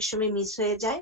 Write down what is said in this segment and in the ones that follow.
অনেক সময় মিস হয়ে যায়।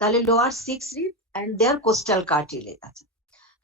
তাহলে lower 6 ribs and their coastal cartilage আছে।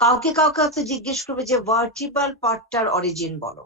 কাউকে কাউকে হয়তো জিজ্ঞেস করবে যে ভার্টিব্রাল পার্টটার অরিজিন বলো,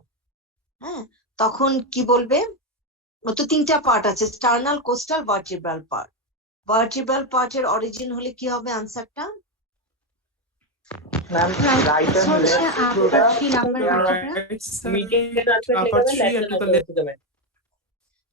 হ্যাঁ, তখন কি বলবে? ও তো 3টা পার্ট আছে, sternal, costal, vertebral part. Vertebral পার্টের অরিজিন হলে কি হবে আনসারটা? Ma'am right and left upper 3 lumbar vertebra, medial arcuate upper ligament, 3 lateral and to the arcuate left. ligament.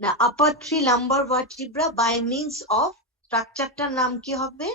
না, আপার 3 lumbar vertebra by means of স্ট্রাকচারটার নাম কি হবে?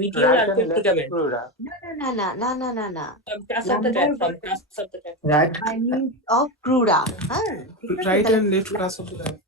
Medial Right and arcuate left ligament. crura. না না না না না না না না, Crus of the diaphragm. Crus of the diaphragm. Right. by means of crura, হ্যাঁ, ঠিক আছে? Right তাহলে and left crus of the diaphragm.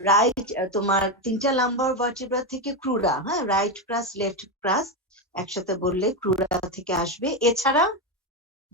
Right, তোমার 3টা লাম্বার ভার্টিব্রা থেকে ক্রুরা, হ্যাঁ, রাইট ক্রাস, লেফট ক্রাস একসাথে বললে ক্রুরা থেকে আসবে। এছাড়া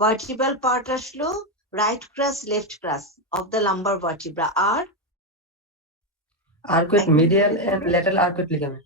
ভার্টিব্রাল পার্ট আসলো right crus, left crus of the lumbar vertebra, আর arcuate medial and lateral arcuate ligament.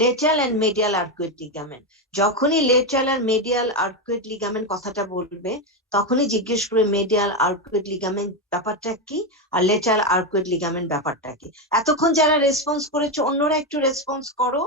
Lateral and medial arcuate ligament. যখনই লেটারাল আর মিডিয়াল আর্কুয়েট লিগামেন্ট কথাটা বলবে তখনই জিজ্ঞেস করবে মিডিয়াল আর্কুয়েট লিগামেন্ট ব্যাপারটা কি আর লেটারাল আর্কুয়েট লিগামেন্ট ব্যাপারটা কি। এতক্ষণ যারা রেসপন্স করেছো অন্যরা একটু রেসপন্স করো।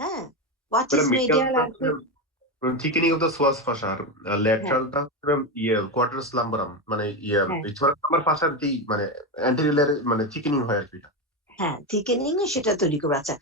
হ্যাঁ, what is medial arcuate? Thickening of the psoas fascia, ল্যাটারালটা কোয়ার্টারস লাম্বারাম, মানে পিছনের লাম্বার ফাসার দি মানে অ্যান্টেরিয়র মানে থিকেনিং হয় আর কি। হ্যাঁ, থিকেনিং সেটা তৈরি করবে। আচ্ছা,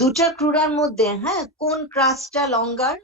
দুটা ক্রুরার মধ্যে, হ্যাঁ, কোন ক্রাসটা longer?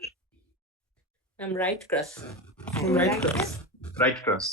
Right crus. Right crus. Right crus.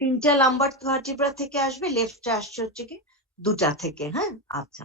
3টা লাম্বার ভার্টিব্রা থেকে আসবে, লেফটটা আসছে হচ্ছে কি 2টা থেকে, হ্যাঁ। আচ্ছা,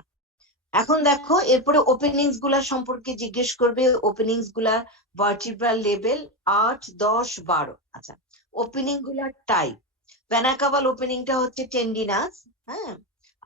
এখন দেখো এরপরে ওপেনিংস গুলা সম্পর্কে জিজ্ঞেস করবে। ওপেনিংস গুলা ভার্টিব্রাল লেভেল 8, 10, 12। আচ্ছা, ওপেনিং গুলার টাইপ, ভেনাকাভাল ওপেনিংটা হচ্ছে টেন্ডিনাস, হ্যাঁ।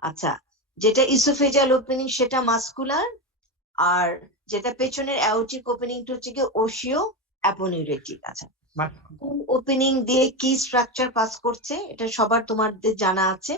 আচ্ছা, যেটা ইসোফেজাল ওপেনিং সেটা মাস্কুলার, আর যেটা পেছনের অ্যাওটিক ওপেনিংটা হচ্ছে কি ওশিও অ্যাপোনিউরেটিক। আচ্ছা, কোন ওপেনিং দিয়ে কি স্ট্রাকচার পাস করছে এটা সবার তোমাদের জানা আছে।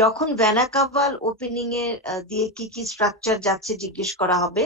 যখন ভেনাকাভাল ওপেনিং এ দিয়ে কি কি স্ট্রাকচার যাচ্ছে জিজ্ঞেস করা হবে,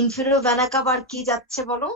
ইনফেরিয়র ভেনাকাভার কি যাচ্ছে বলো?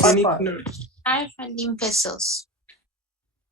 Scenic nerve. diaphragm, lymph vessels,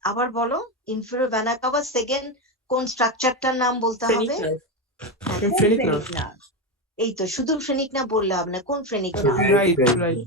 আবার বলো, ইনফেরিয়র ভেনাকাভার সেকেন্ড কোন স্ট্রাকচারটার নাম বলতে Phrenic হবে? nerve. কোন Phrenic ফ্রেনিক nerve. নার্ভ? এই তো, শুধু ফ্রেনিক না বললে হবে না, কোন ফ্রেনিক নার্ভ? Right, right.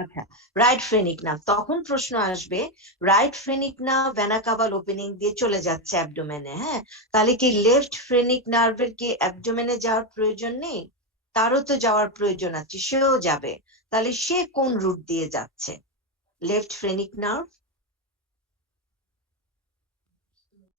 আচ্ছা, রাইট ফ্রেনিক নার্ভ। তখন প্রশ্ন আসবে রাইট ফ্রেনিক নার্ভ ভেনাকাভাল ওপেনিং দিয়ে চলে যাচ্ছে অ্যাবডোমেনে, হ্যাঁ, তাহলে কি লেফট ফ্রেনিক নার্ভের কি অ্যাবডোমেনে যাওয়ার প্রয়োজন নেই? তারও তো যাওয়ার প্রয়োজন আছে, সেও যাবে। তাহলে সে কোন রুট দিয়ে যাচ্ছে? লেফট ফ্রেনিক নার্ভ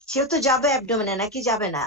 সেও তো যাবে অ্যাবডোমেনে, নাকি যাবে না?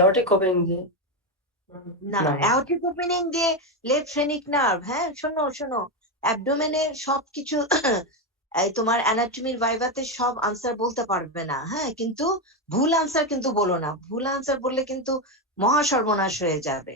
aortic opening দিয়ে না, না। অ্যাওর্টিক ওপেনিং দিয়ে লেফট ফ্রেনিক নার্ভ, হ্যাঁ, শোনো শোনো, অ্যাবডোমেনের সবকিছু এই তোমার অ্যানাটমির ভাইভাতে সব আনসার বলতে পারবে না, হ্যাঁ, কিন্তু ভুল আনসার কিন্তু বলো না, ভুল আনসার বললে কিন্তু মহা সর্বনাশ হয়ে যাবে।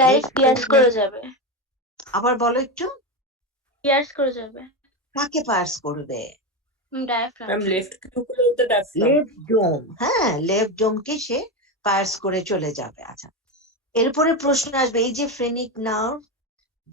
ডাইরেক্ট পিয়ার্স করে যাবে, আবার বলো একটু, পিয়ার্স করে যাবে কাকে পার্স করবে? Diaphragm. Ma'am, left cuticle of the diaphragm. Left dome, হ্যাঁ, লেফট ডোমকে সে পার্স করে চলে যাবে। আচ্ছা, এরপরে প্রশ্ন আসবে এই যে ফ্রেনিক নার্ভ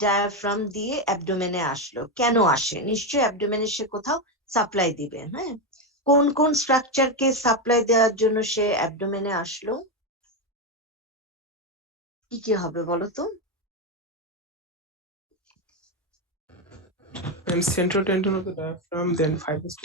ডায়াফ্রাম দিয়ে অ্যাবডোমেনে আসলো, কেন আসে? নিশ্চয়ই অ্যাবডোমেনে সে কোথাও সাপ্লাই দিবে, হ্যাঁ। কোন কোন স্ট্রাকচারকে সাপ্লাই দেওয়ার জন্য সে অ্যাবডোমেনে আসলো? কি কি হবে বলো তো? And central tendon of the diaphragm, then fibrous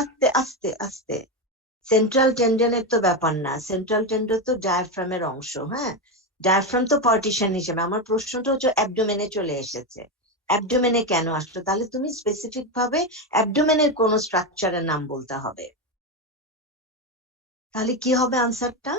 আস্তে আস্তে আস্তে, সেন্ট্রাল টেন্ডনের তো ব্যাপার না, সেন্ট্রাল টেন্ডন তো ডায়াফ্রামের অংশ, হ্যাঁ। ডায়াফ্রাম তো পার্টিশন হিসেবে, আমার প্রশ্নটা হচ্ছে অ্যাবডোমেনে চলে এসেছে, অ্যাবডোমেনে কেন আসলো? তাহলে তুমি স্পেসিফিক ভাবে অ্যাবডোমেনের কোন স্ট্রাকচারের নাম বলতে হবে। তাহলে কি হবে আনসারটা?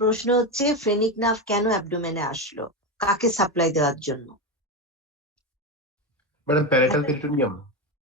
প্রশ্ন হচ্ছে ফ্রেনিক নার্ভ কেন অ্যাবডোমেনে আসলো, কাকে সাপ্লাই দেওয়ার জন্য? Madam parietal peritoneum.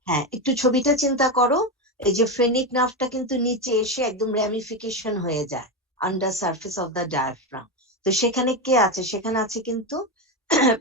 হ্যাঁ, একটু ছবিটা চিন্তা করো, এই যে ফ্রেনিক নার্ভটা কিন্তু নিচে এসে একদম র্যামিফিকেশন হয়ে যায় under surface of the diaphragm. তো সেখানে কে আছে? সেখানে আছে কিন্তু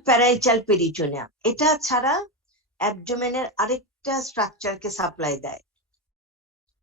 প্যারাইটাল পেরিটোনিয়াম। এটা ছাড়া অ্যাবডোমেনের আরেকটা স্ট্রাকচারকে সাপ্লাই দেয়,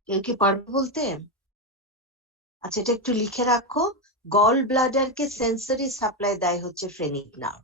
কেউ কি পারবে বলতে? আচ্ছা, এটা একটু লিখে রাখো, গল ব্লাডারকে সেন্সরি সাপ্লাই দেয় হচ্ছে ফ্রেনিক নার্ভ।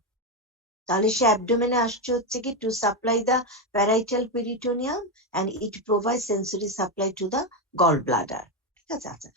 তাহলে সে অ্যাবডোমেনে আসছে হচ্ছে কি to supply the parietal peritoneum and it provide sensory supply to the gall bladder. ঠিক আছে, আচ্ছা।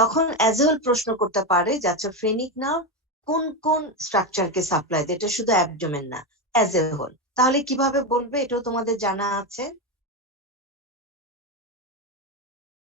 তখন অ্যাজ এ হোল প্রশ্ন করতে পারে যে আচ্ছা ফ্রেনিক নার্ভ কোন কোন স্ট্রাকচারকে সাপ্লাই দেয়, এটা শুধু অ্যাবডোমেন না, অ্যাজ এ হোল। তাহলে কিভাবে বলবে, এটাও তোমাদের জানা আছে,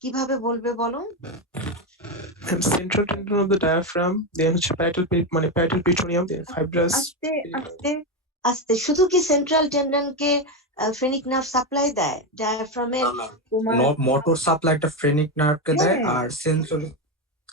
কিভাবে বলবে বলো? Central tendon of the diaphragm, then হচ্ছে parietal peritoneum, then fibrous. আস্তে আস্তে আস্তে, শুধু কি সেন্ট্রাল টেন্ডনকে ফ্রেনিক নার্ভ সাপ্লাই দেয়? ডায়াফ্রামের তোমার মোটর সাপ্লাইটা ফ্রেনিক নার্ভকে দেয়, হ্যাঁ।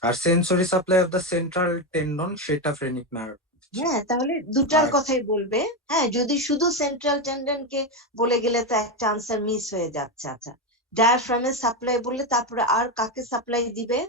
আর sensory supply of the central tendon সেটা ফ্রেনিক নার্ভ। হ্যাঁ, তাহলে দুটার আর- কথাই বলবে। হ্যাঁ, যদি শুধু সেন্ট্রাল টেন্ডনকে বলে গেলে তো একটা আনসার মিস হয়ে যাচ্ছে। আচ্ছা, ডায়াফ্রামের সাপ্লাই বললে তারপরে আর কাকে সাপ্লাই দিবে?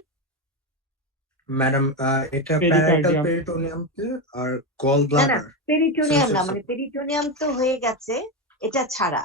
ম্যাডাম এটা প্যারাইটাল পেরিটোনিয়ামকে আর গল না না, ব্লাডার। পেরিটোনিয়াম না, Sensory মানে supply. পেরিটোনিয়াম তো হয়ে গেছে, এটা ছাড়া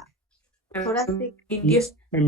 thoracic,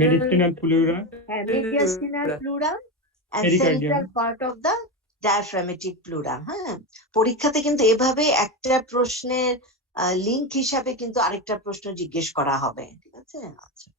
Mediastinal pleura. হ্যাঁ, mediastinal pleura and Pericardium. central part of the diaphragmatic pleura। হ্যাঁ, পরীক্ষাতে কিন্তু এভাবে একটা প্রশ্নের লিংক হিসাবে কিন্তু আরেকটা প্রশ্ন জিজ্ঞেস করা হবে। ঠিক আছে, আচ্ছা।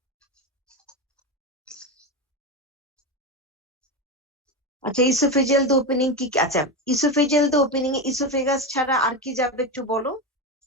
আচ্ছা, ইসোফেজিয়াল দ্য ওপেনিং কি? আচ্ছা, oesophageal the opening A oesophagus ছাড়া আর কি যাবে একটু বলো?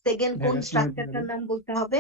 সেকেন্ড কোন Vagus nerve স্ট্রাকচারটার যাবে। নাম বলতে হবে?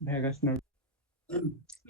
Vagus nerve.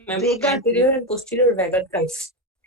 Vagus- Anterior and posterior vagal trunks.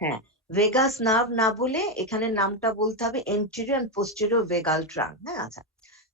হ্যাঁ, ভেগাস নার্ভ না বলে এখানে নামটা বলতে হবে এন্টেরিয়র এন্ড পোস্টেরিয়র ভেগাল ট্রাঙ্ক। হ্যাঁ, আচ্ছা।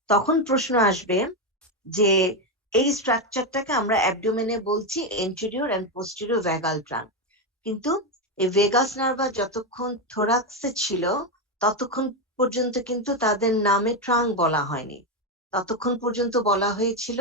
তখন প্রশ্ন আসবে যে এই স্ট্রাকচারটাকে আমরা অ্যাবডোমেনে বলছি এন্টেরিয়র এন্ড পোস্টেরিয়র ভেগাল ট্রাঙ্ক, কিন্তু এই ভেগাস নার্ভা যতক্ষণ থোরাক্সে ছিল ততক্ষণ পর্যন্ত কিন্তু তাদের নামে ট্রাঙ্ক বলা হয়নি, ততক্ষণ পর্যন্ত বলা হয়েছিল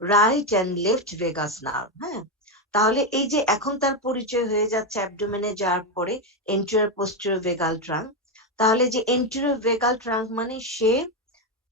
right and left vagus nerve. হ্যাঁ, তাহলে এই যে এখন তার পরিচয় হয়ে যাচ্ছে অ্যাবডোমেনে যাওয়ার পরে এন্টেরিয়র পোস্টেরিয়র ভেগাল ট্রাঙ্ক। তাহলে যে এন্টেরিয়র ভেগাল ট্রাঙ্ক মানে সে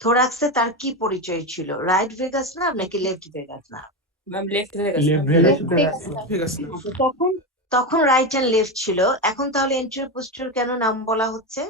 থোরাক্সে তার কি পরিচয় ছিল, রাইট ভেগাস নার্ভ নাকি left vagus nerve? Ma'am, left vagus. Left nerve. vagus Vagus nerve. আচ্ছা, তখন তখন রাইট এন্ড লেফট ছিল, এখন তাহলে এন্টেরিয়র পোস্টেরিয়র কেন নাম বলা হচ্ছে?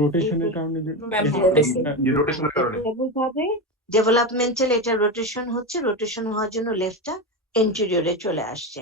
রোটেশনের কারণে Ma'am, rotation. রোটেশনের কারণে ভাবে ডেভেলপমেন্টাল এটা রোটেশন হচ্ছে, রোটেশন হওয়ার জন্য লেফটটা এন্টেরিয়রে চলে আসছে।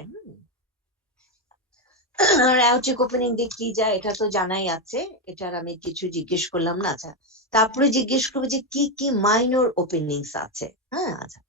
আর অ্যাওটিক ওপেনিং দিয়ে কি যায় এটা তো জানাই আছে, এটার আমি কিছু জিজ্ঞেস করলাম না। আচ্ছা, তারপরে জিজ্ঞেস করবে যে কি কি মাইনর ওপেনিংস আছে। হ্যাঁ, আচ্ছা,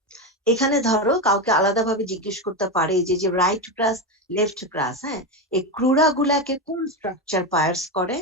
এখানে ধরো কাউকে আলাদাভাবে জিজ্ঞেস করতে পারে যে যে রাইট ক্রাস লেফট ক্রাস, হ্যাঁ, এই ক্রুরা গুলাকে কোন স্ট্রাকচার পায়ার্স করে?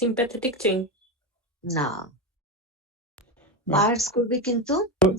Sympathetic chain. না, পায়ার্স করবে কিন্তু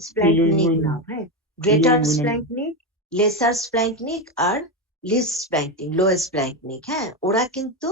স্প্ল্যাঙ্কনিক না। হ্যাঁ, গ্রেটার Ileoinguinal. স্প্ল্যাঙ্কনিক, লেসার স্প্ল্যাঙ্কনিক আর লিস্ট স্প্ল্যাঙ্কনিক, লোয়েস্ট স্প্ল্যাঙ্কনিক। হ্যাঁ, ওরা কিন্তু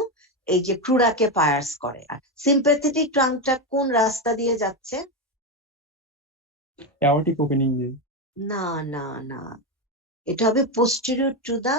এই যে ক্রুরাকে পায়ার্স করে। আর সিম্প্যাথেটিক ট্রাঙ্কটা কোন রাস্তা দিয়ে যাচ্ছে? অ্যাওর্টিক ওপেনিং দিয়ে। না না না, এটা হবে posterior to the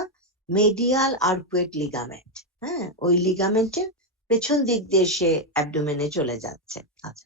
medial arcuate ligament. হ্যাঁ, ওই লিগামেন্টের পেছন দিক দিয়ে সে অ্যাবডোমেনে চলে যাচ্ছে। আচ্ছা,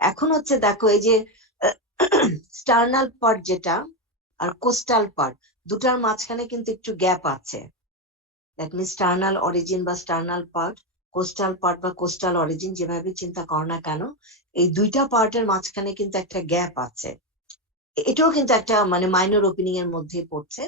এখন হচ্ছে দেখো এই যে স্টার্নাল পার্ট যেটা আর কোস্টাল পার্ট, দুটার মাঝখানে কিন্তু একটু গ্যাপ আছে। দ্যাট মিনস স্টার্নাল অরিজিন বা স্টার্নাল পার্ট, কোস্টাল পার্ট বা কোস্টাল অরিজিন, যেভাবে চিন্তা করো না কেন, এই দুইটা পার্টের মাঝখানে কিন্তু একটা গ্যাপ আছে। এটাও কিন্তু একটা মানে মাইনর ওপেনিং এর মধ্যে পড়ছে।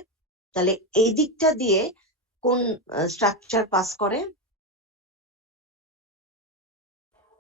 তাহলে এই দিকটা দিয়ে কোন স্ট্রাকচার পাস করে?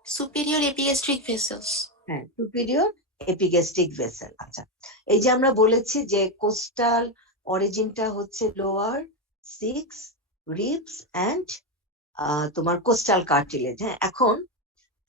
superior epigastric vessels. হ্যাঁ, সুপিরিয়র এপিগ্যাস্ট্রিক ভেসেল। আচ্ছা, এই যে আমরা বলেছি যে কোস্টাল অরিজিনটা হচ্ছে লোয়ার 6 রিবস এন্ড তোমার কোস্টাল কার্টিলেজ। হ্যাঁ, এখন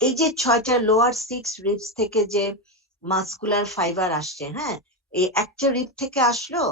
এই যে 6টা লোয়ার 6 রিবস থেকে যে মাসকুলার ফাইবার আসছে, হ্যাঁ, এই একটা রিব থেকে আসলো,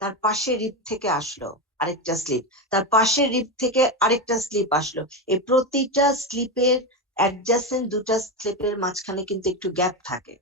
তার পাশে রিব থেকে আসলো আরেকটা স্লিপ, তার পাশের রিব থেকে আরেকটা স্লিপ আসলো, এই প্রতিটা স্লিপের অ্যাডজাসেন্ট দুটা স্লিপের মাঝখানে কিন্তু একটু গ্যাপ থাকে।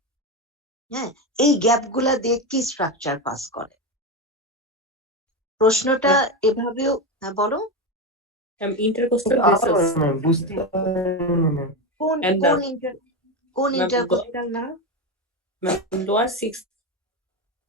হ্যাঁ, এই গ্যাপ গুলা দিয়ে কি স্ট্রাকচার পাস করে? প্রশ্নটা এভাবেও, হ্যাঁ বলো, Intercostal vessels. বুঝতে পারলাম না। কোন And কোন the- কোন Ma'am, intercostal nerve? Ma'am, lower 6.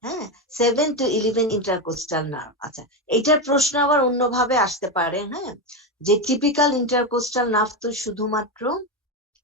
হ্যাঁ, 7 to 11 ইন্টারকোস্টাল নার্ভ। আচ্ছা, এইটার প্রশ্ন আবার অন্যভাবে আসতে পারে। হ্যাঁ, যে টিপিক্যাল ইন্টারকোস্টাল নার্ভ তো শুধুমাত্র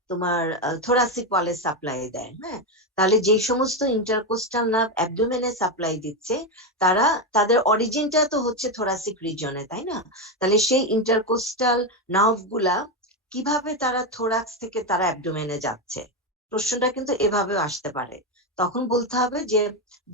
তোমার থোরাসিক ওয়ালে সাপ্লাই দেয়, হ্যাঁ। তাহলে যেই সমস্ত ইন্টারকোস্টাল নার্ভ অ্যাবডোমেনে সাপ্লাই দিচ্ছে তারা তাদের অরিজিনটা তো হচ্ছে থোরাসিক রিজনে, তাই না? তাহলে সেই ইন্টারকোস্টাল নার্ভ গুলা কিভাবে তারা থোরাক্স থেকে তারা অ্যাবডোমেনে যাচ্ছে, প্রশ্নটা কিন্তু এভাবেও আসতে পারে। তখন বলতে হবে যে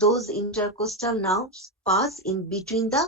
those intercostal nerves pass in between the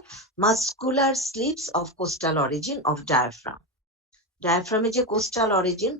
muscular slips of coastal origin of diaphragm. ডায়াফ্রামে যে কোস্টাল অরিজিন,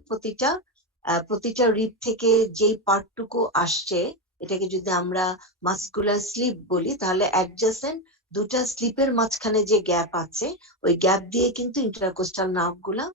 প্রতিটা রিব থেকে যেই পার্টটুকু আসছে এটাকে যদি আমরা মাস্কুলার স্লিপ বলি, তাহলে অ্যাডজাসেন্ট দুটা স্লিপের মাঝখানে যে গ্যাপ আছে ওই গ্যাপ দিয়ে কিন্তু ইন্টারকোস্টাল নার্ভ গুলা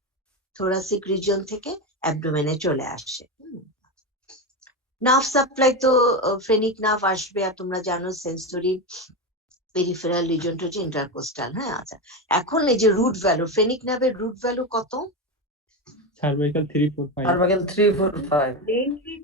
থোরাসিক রিজন থেকে অ্যাবডোমেনে চলে আসে। নার্ভ সাপ্লাই তো ফ্রেনিক নার্ভ আসবে, আর তোমরা জানো সেন্সরি পেরিফেরাল রিজনটা হচ্ছে ইন্টারকোস্টাল, হ্যাঁ। আচ্ছা, এখন এই যে রুট ভ্যালু, ফ্রেনিক নার্ভের রুট ভ্যালু কত? সার্ভাইকাল 3, 4, 5। সার্ভাইকাল 3, 4, 5। মেইনলি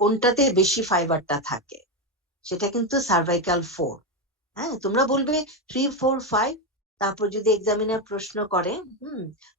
কোনটাতে বেশি ফাইবারটা থাকে সেটা কিন্তু সার্ভাইকাল 4, হ্যাঁ। তোমরা বলবে 3, 4, 5, তারপর যদি এক্সামিনার প্রশ্ন করে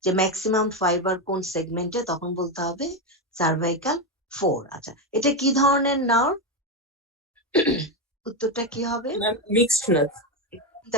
যে ম্যাক্সিমাম ফাইবার কোন সেগমেন্টে, তখন বলতে হবে সার্ভাইকাল 4। আচ্ছা, এটা কি ধরনের নার্ভ? উত্তরটা কি হবে? Mixed nerve.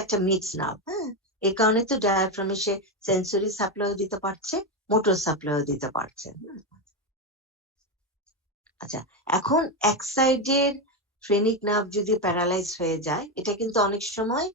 একটা মিক্স নার্ভ, হ্যাঁ। এই কারণে তো ডায়াফ্রামে সে সেন্সরি সাপ্লাইও দিতে পারছে, মোটর সাপ্লাইও দিতে পারছে। আচ্ছা, এখন এক সাইডের ফ্রেনিক নার্ভ যদি প্যারালাইজ হয়ে যায়, এটা কিন্তু অনেক সময়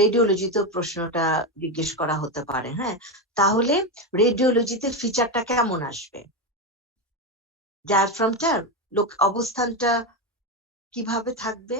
রেডিওলজিতে প্রশ্নটা জিজ্ঞেস করা হতে পারে, হ্যাঁ। তাহলে রেডিওলজিতে ফিচারটা কেমন আসবে? ডায়াফ্রামটার অবস্থানটা কিভাবে থাকবে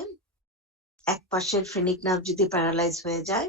এক পাশের ফ্রেনিক নার্ভ যদি প্যারালাইজ হয়ে যায়?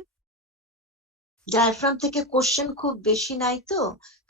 ডায়াফ্রাম থেকে কোশ্চেন খুব বেশি নাই তো,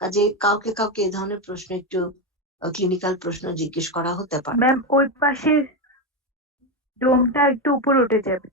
কাজে কাউকে কাউকে এই ধরনের প্রশ্ন একটু ক্লিনিক্যাল প্রশ্ন জিজ্ঞেস করা হতে পারে। ম্যাম ওই পাশের ডোমটা একটু উপরে উঠে যাবে।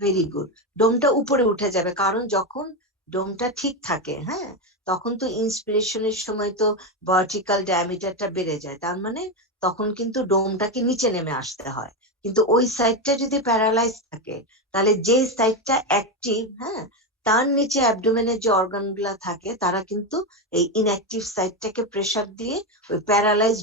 ভেরি গুড, ডোমটা উপরে উঠে যাবে, কারণ যখন ডোমটা ঠিক থাকে, হ্যাঁ, তখন তো ইন্সপিরেশনের সময় তো ভার্টিক্যাল ডায়ামিটারটা বেড়ে যায়, তার মানে তখন কিন্তু ডোমটাকে নিচে নেমে আসতে হয়। কিন্তু ওই সাইডটা যদি প্যারালাইজ থাকে তাহলে যে সাইডটা অ্যাক্টিভ, হ্যাঁ, তার নিচে অ্যাবডোমেনের যে অর্গান গুলা থাকে তারা কিন্তু এই ইনঅ্যাক্টিভ সাইডটাকে প্রেসার দিয়ে ওই প্যারালাইজ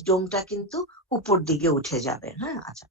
ডোমটা কিন্তু উপর দিকে উঠে যাবে, হ্যাঁ। আচ্ছা,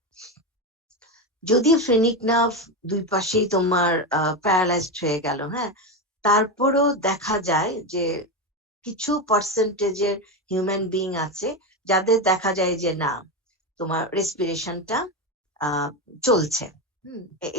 যদি ফ্রেনিক নার্ভ দুই পাশেই তোমার প্যারালাইজড হয়ে গেল, হ্যাঁ, তারপরও দেখা যায় যে কিছু পার্সেন্টেজের হিউম্যান বিইং আছে যাদের দেখা যায় যে না, তোমার রেসপিরেশনটা চলছে।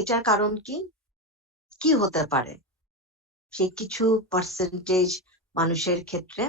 এটার কারণ কি হতে পারে সেই কিছু পার্সেন্টেজ মানুষের ক্ষেত্রে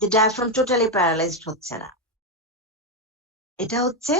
যে ডায়াফ্রাম টোটালি প্যারালাইজড হচ্ছে না? এটা হচ্ছে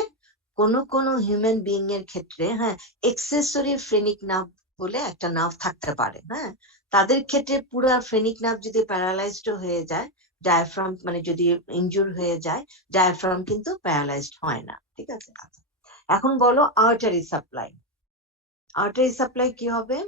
কোন হিউম্যান বিইং এর ক্ষেত্রে, হ্যাঁ, এক্সেসরি ফ্রেনিক নার্ভ বলে একটা নার্ভ থাকতে পারে, হ্যাঁ। তাদের ক্ষেত্রে পুরো ফ্রেনিক নার্ভ যদি প্যারালাইজড হয়ে যায়, ডায়াফ্রাম মানে যদি ইনজুর হয়ে যায়, ডায়াফ্রাম কিন্তু প্যারালাইজড হয় না, ঠিক আছে। এখন বলো আর্টারি সাপ্লাই। আর্টারি সাপ্লাই কি হবে?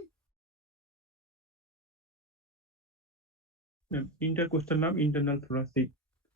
Intercostal nerve, internal thoracic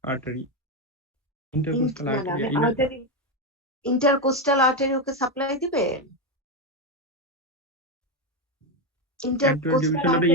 artery, intercostal artery. Intercostal artery ওকে সাপ্লাই দিবে?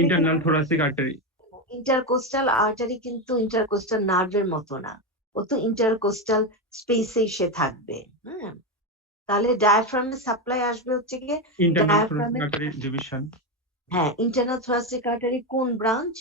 Internal thoracic artery. Intercostal artery কিন্তু ইন্টারকোস্টাল নার্ভের মতো না, ও তো ইন্টারকোস্টাল স্পেসে সে থাকবে, হ্যাঁ। তাহলে ডায়াফ্রামে সাপ্লাই আসবে হচ্ছে গিয়ে ইন্টারনাল আর্টারি ডিভিশন। হ্যাঁ, ইন্টারনাল থোরাসিক আর্টারি কোন ব্রাঞ্চ?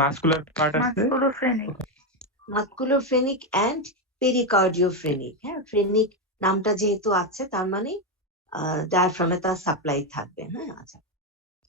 মাসকুলার পার্ট আছে, মাসকুলোফ্রেনিক এন্ড পেরিকার্ডিওফ্রেনিক, হ্যাঁ। ফ্রেনিক নামটা যেহেতু আছে তার মানে ডায়াফ্রামে তার সাপ্লাই থাকবে, হ্যাঁ। আচ্ছা,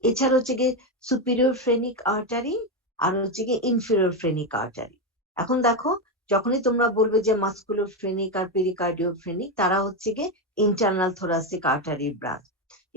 এছাড়া হচ্ছে গিয়ে সুপিরিয়র ফ্রেনিক আর্টারি আর হচ্ছে গিয়ে ইনফিরিয়র ফ্রেনিক আর্টারি। এখন দেখো, যখনই তোমরা বলবে যে মাসকুলোফ্রেনিক আর পেরিকার্ডিওফ্রেনিক, তারা হচ্ছে গিয়ে ইন্টারনাল থোরাসিক আর্টারির ব্রাঞ্চ।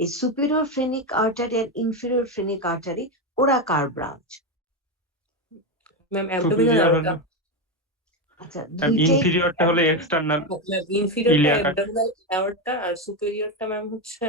এই সুপিরিয়র ফ্রেনিক আর্টারি আর ইনফিরিয়র ফ্রেনিক আর্টারি ওরা কার ব্রাঞ্চ? Ma'am abdominal aorta. আচ্ছা, ইনফিরিয়রটা হলো এক্সটারনাল, ইনফিরিয়রটা অ্যাবডোমিনাল আওরটা, আর সুপিরিয়রটা ম্যাম হচ্ছে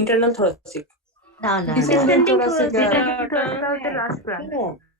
ইন্টারনাল থোরাসিক। না,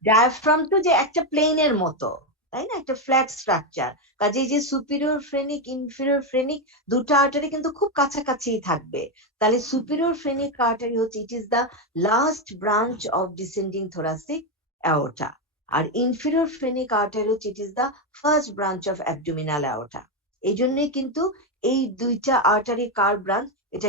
ডায়াফ্রাম তো যে একটা প্লেনের মতো, তাই না, একটা ফ্ল্যাট স্ট্রাকচার। কাজে যে সুপিরিয়র ফ্রেনিক ইনফিরিয়র ফ্রেনিক দুটো আর্টারি কিন্তু খুব কাছাকাছি থাকবে। তাহলে সুপিরিয়র ফ্রেনিক আর্টারি হচ্ছে it is the last branch of descending thoracic aorta, আর ইনফিরিয়র ফ্রেনিক আর্টারি হচ্ছে it is the first branch of abdominal aorta. এই জন্যই কিন্তু এই দুইটা আর্টারি কার ব্রাঞ্চ এটা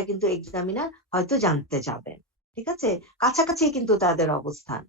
কিন্তু এক্সামিনার হয়তো জানতে যাবেন। ঠিক আছে, কাছাকাছি কিন্তু তাদের অবস্থান।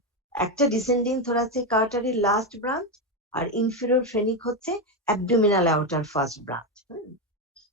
একটা ডিসেন্ডিং থোরাসিক আর্টারির লাস্ট ব্রাঞ্চ আর ইনফিরিয়র ফ্রেনিক হচ্ছে অ্যাবডোমিনাল অ্যাওর্টার ফার্স্ট ব্রাঞ্চ।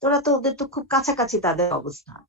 তোরা তো ওদের তো খুব কাছাকাছি তাদের অবস্থান।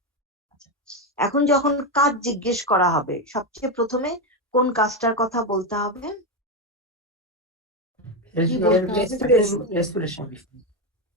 এখন যখন কাজ জিজ্ঞেস করা হবে সবচেয়ে প্রথমে কোন কাজটার কথা বলতে হবে? কি বলতে হবে? respiration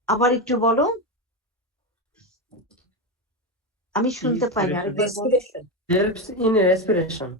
আবার একটু বলো, আমি শুনতে পাইনি, আরেকবার বলো। helps in respiration.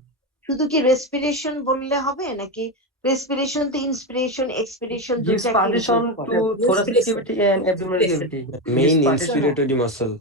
শুধু কি রেসপিরেশন বললে হবে নাকি রেসপিরেশন তো ইন্সপিরেশন এক্সপিরেশন Gives দুটাকে partition to thoracic cavity and abdominal cavity. Main Gives partition- inspiratory muscle.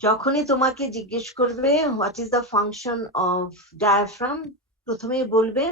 যখনই তোমাকে জিজ্ঞেস করবে what is the function of diaphragm, প্রথমেই বলবে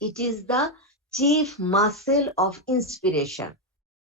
ইট is the chief muscle of inspiration.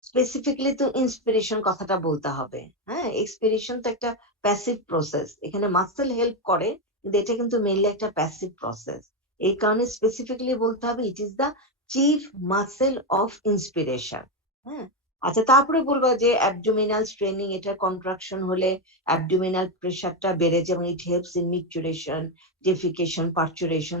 Specifically তো ইন্সপিরেশন কথাটা বলতে হবে। হ্যাঁ, এক্সপিরেশন তো একটা প্যাসিভ প্রসেস, এখানে মাসেল হেল্প করে কিন্তু এটা কিন্তু মেইনলি একটা প্যাসিভ প্রসেস। এই কারণে স্পেসিফিকলি বলতে হবে ইট is the chief muscle of inspiration. হ্যাঁ, আচ্ছা, তারপরে বলবা যে অ্যাবডোমিনাল স্ট্রেনিং, এটা কন্ট্রাকশন হলে অ্যাবডোমিনাল প্রেশারটা বেড়ে, যেমন it helps in মিকচুরেশন, defecation, parturition,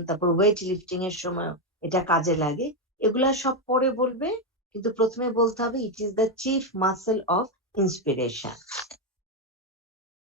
তারপর ওয়েট লিফটিং এর সময় এটা কাজে লাগে। এগুলা সব পরে বলবে, কিন্তু প্রথমে বলতে হবে ইট is the chief muscle of inspiration.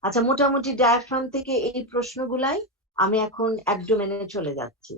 আচ্ছা, মোটামুটি ডায়াফ্রাম থেকে এই প্রশ্নগুলাই। আমি এখন অ্যাবডোমেনে চলে যাচ্ছি।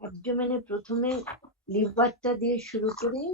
অ্যাবডোমেনে প্রথমে লিভারটা দিয়ে শুরু করি।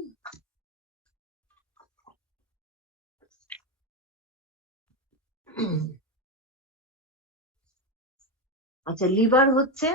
আচ্ছা, লিভার হচ্ছে,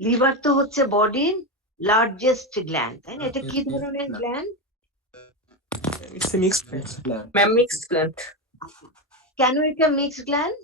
লিভার তো হচ্ছে বডির লার্জেস্ট গ্ল্যান্ড, তাই না? এটা কি ধরনের gland? It's a mixed Ma'am, mixed gland. কেন এটা miixed gland?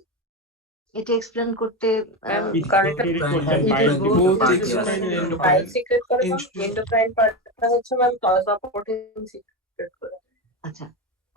এটা এক্সপ্লেন করতে Ma'am, It current secrete it করতে is bile both both secrete exocrine and করে। bile endocrine. secret করে ma'am, Endocrine. endocrine partটা হচ্ছে ma'am plasma protein secret করে। আচ্ছা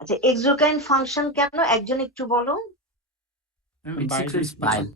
আচ্ছা, এক্সোক্রাইন ফাংশন কেন একজন একটু বলো। It secretes bile.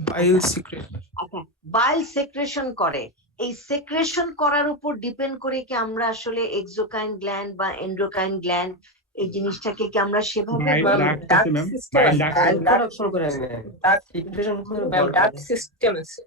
Bile secret. আচ্ছা, বাইল সেক্রেশন করে। এই সেক্রেশন করার উপর ডিপেন্ড করে কি আমরা আসলে এক্সোক্রাইন গ্ল্যান্ড বা এন্ডোক্রাইন গ্ল্যান্ড এই জিনিসটাকে কি আমরা সেভাবে Bile বলি? duct Duct আছে ma'am, system bile আছে, duct bile আছে। duct- Production করে ma'am. duct- Secretion করে ma'am, bile duct করে। system আছে।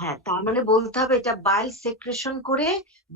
হ্যাঁ, তার মানে বলতে হবে এটা বাইল সেক্রেশন করে,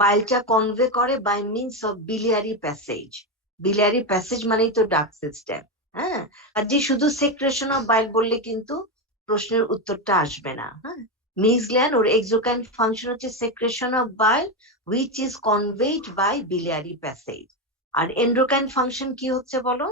বাইলটা কনভে করে by means of biliary passage। biliary passage মানেই তো ডাক্ট সিস্টেম। হ্যাঁ, আর যে শুধু সেক্রেশন অফ বাইল বললে কিন্তু প্রশ্নের উত্তরটা আসবে না। হ্যাঁ, মিক্সড গ্ল্যান্ড ওর এক্সোক্রাইন ফাংশন হচ্ছে secretion of bile which is conveyed by biliary passage। আর এন্ডোক্রাইন ফাংশন কি হচ্ছে বলো?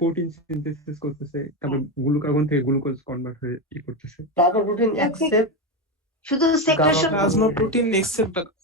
প্রোটিন সিনথেসিস করতেছে, তারপর গ্লুকাগন থেকে গ্লুকোজ কনভার্ট হয়ে ই করতেছে। Plasma protein accept শুধু secretion, Plasma protein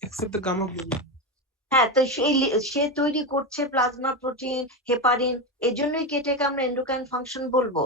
except the gamma globin. হ্যাঁ, তো সে তৈরি করছে প্লাজমা প্রোটিন, হেপারিন, এর জন্যই কি এটাকে আমরা এন্ডোক্রাইন ফাংশন বলবো।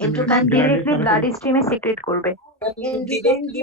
এন্ডোক্রাইন ডিরেক্টলি ব্লাড স্ট্রিমে সিক্রেট করবে। Directly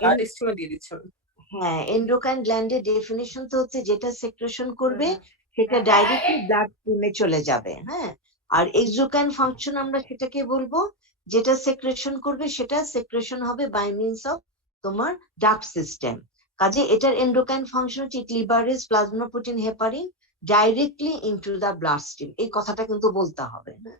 blood stream এ দিয়ে দিচ্ছে ma'am। হ্যাঁ, এন্ডোক্রাইন গ্ল্যান্ডের ডেফিনিশন তো হচ্ছে যেটা সেক্রেশন করবে সেটা ডাইরেক্টলি ব্লাড স্ট্রিমে চলে যাবে। হ্যাঁ, আর এক্সোক্রাইন ফাংশন আমরা সেটাকে বলবো যেটা সেক্রেশন করবে সেটা সেক্রেশন হবে বাই মিনস অফ তোমার ডাক্ট সিস্টেম। কাজে এটার এন্ডোক্রাইন ফাংশন হচ্ছে it liberates plasma protein heparin directly into the blood stream. এই কথাটা কিন্তু বলতে হবে।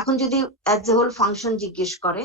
এখন যদি অ্যাজ এ হোল ফাংশন জিজ্ঞেস করে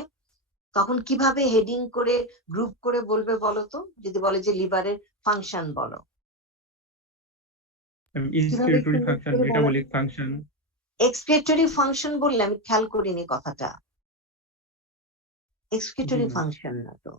তখন কিভাবে হেডিং করে গ্রুপ করে বলবে বলো তো? যদি বলে যে লিভারের ফাংশন বলো, inspiratory function, metabolic function. Excretory function বললে আমি খেয়াল করিনি কথাটা। এক্সক্রিটরি ফাংশন না তো,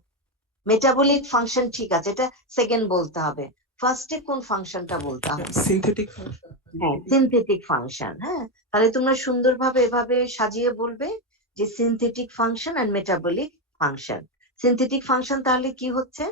মেটাবলিক ফাংশন ঠিক আছে, এটা সেকেন্ড বলতে হবে। ফার্স্টে কোন ফাংশনটা বলতে হবে? Synthetic function. হ্যাঁ, সিনথেটিক ফাংশন। হ্যাঁ, তাহলে তোমরা সুন্দরভাবে এভাবে সাজিয়ে বলবে যে সিনথেটিক ফাংশন আর মেটাবলিক ফাংশন। সিনথেটিক ফাংশন তাহলে কি হচ্ছে?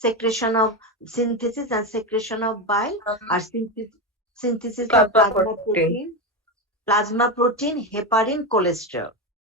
Secretion of synthesis and secretion of bile, আর synthesis of Plasma plasma protein. Protein, plasma protein, heparin, cholesterol.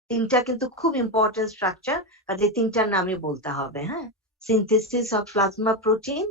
তিনটা কিন্তু খুব ইম্পর্টেন্ট স্ট্রাকচার, কাজে তিনটার নামই বলতে হবে। হ্যাঁ, synthesis of plasma protein,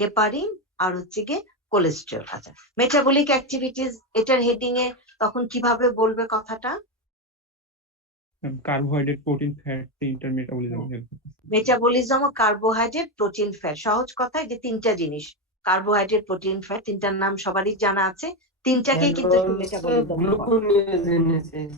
heparin আর হচ্ছে গিয়ে কোলেস্টেরল। আচ্ছা, মেটাবলিক অ্যাক্টিভিটিস এটার হেডিং এ তখন কিভাবে বলবে কথাটা? কার্বোহাইড্রেট, প্রোটিন, ফ্যাট তিনটার মেটাবলিজম হেল্প করতেছে। মেটাবলিজম ও কার্বোহাইড্রেট, প্রোটিন, ফ্যাট। সহজ কথায় যে তিনটা জিনিস, কার্বোহাইড্রেট, প্রোটিন, ফ্যাট, তিনটার নাম সবারই জানা আছে, তিনটাকেই কিন্তু মেটাবলিজম। গ্লুকোনিওজেনেসিস।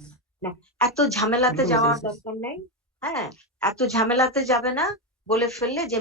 এত ঝামেলাতে যাওয়ার Gluconeogenesis. দরকার নেই। হ্যাঁ, এত ঝামেলাতে যাবে না, বলে ফেললে যে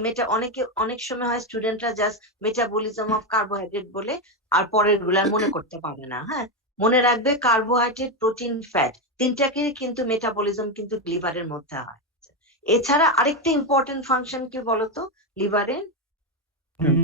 অনেক সময় হয় স্টুডেন্টরা জাস্ট মেটাবলিজম অফ কার্বোহাইড্রেট বলে আর পরের গুলার মনে করতে পারে না। হ্যাঁ, মনে রাখবে কার্বোহাইড্রেট, প্রোটিন, ফ্যাট তিনটাকে কিন্তু মেটাবলিজম কিন্তু লিভারের মধ্যে হয়। এছাড়া আরেকটা ইম্পর্টেন্ট ফাংশন কি বলতো লিভারের?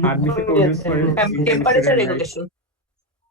আরবিসি প্রডিউস করে টেম্পারেচার রেগুলেশন।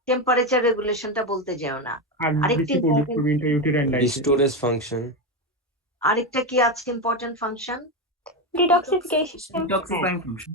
টেম্পারেচার রেগুলেশনটা বলতে যেও না। আরেকটা আরবিসি প্রডিউস ইম্পর্টেন্ট, করবে ইন্টারইউটেরাইন লাইসেস। Storage function. আরেকটা কি আছে important function? Detoxification.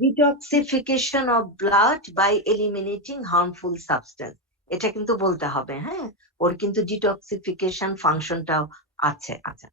Detoxification of blood by eliminating harmful substance. এটা কিন্তু বলতে হবে। হ্যাঁ, ওর কিন্তু ডিটক্সিফিকেশন ফাংশনটাও আছে। আচ্ছা,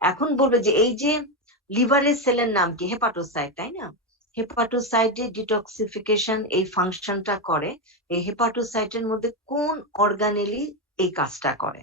এখন বলবে যে এই যে লিভারের সেলের নাম কি? হেপাটোসাইট, তাই না? হেপাটোসাইটে ডিটক্সিফিকেশন এই ফাংশনটা করে। এই হেপাটোসাইটের মধ্যে কোন অর্গানেলি এই কাজটা করে?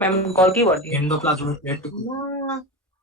Ma'am Golgi body. Endoplasmic reticulum. না,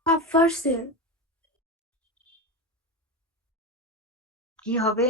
আপার সেল। কি হবে?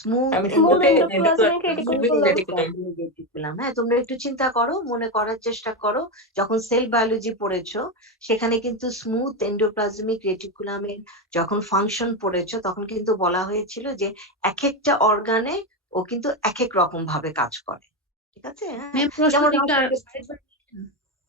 স্মুথ আমি Smooth এন্ডোপ্লাজমিক রেটিকুলাম। রেটিকুলাম। হ্যাঁ, তোমরা একটু চিন্তা করো, মনে করার চেষ্টা করো, যখন সেল বায়োলজি পড়েছো সেখানে কিন্তু স্মুথ এন্ডোপ্লাজমিক রেটিকুলামের যখন ফাংশন পড়েছো তখন কিন্তু বলা হয়েছিল যে এক একটা অর্গানে ও কিন্তু এক এক রকম ভাবে কাজ করে। ঠিক আছে?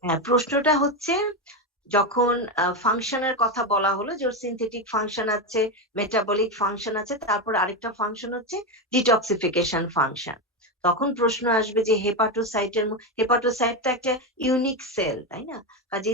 হ্যাঁ, প্রশ্নটা হচ্ছে যখন ফাংশনের কথা বলা হলো যে ওর সিনথেটিক ফাংশন আছে, মেটাবলিক ফাংশন আছে, তারপর আরেকটা ফাংশন হচ্ছে ডিটক্সিফিকেশন ফাংশন, তখন প্রশ্ন আসবে যে হেপাটোসাইটটা একটা ইউনিক সেল, তাই না? কাজে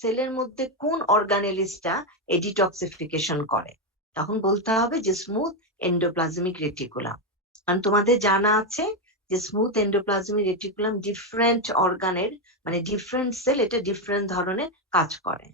সেলের মধ্যে কোন অর্গানেলিসটা এই ডিটক্সিফিকেশন করে? তখন বলতে হবে যে স্মুথ এন্ডোপ্লাজমিক রেটিকুলাম। কারণ তোমাদের জানা আছে যে স্মুথ এন্ডোপ্লাজমিক রেটিকুলাম ডিফারেন্ট অর্গানের মানে ডিফারেন্ট সেল, এটা ডিফারেন্ট ধরনের কাজ করে।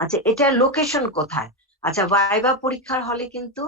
আচ্ছা, এটার লোকেশন কোথায়? আচ্ছা, ভাইভা পরীক্ষার হলে কিন্তু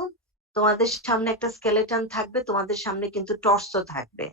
তোমাদের সামনে একটা স্কেলেটন থাকবে, তোমাদের সামনে কিন্তু টর্সো থাকবে।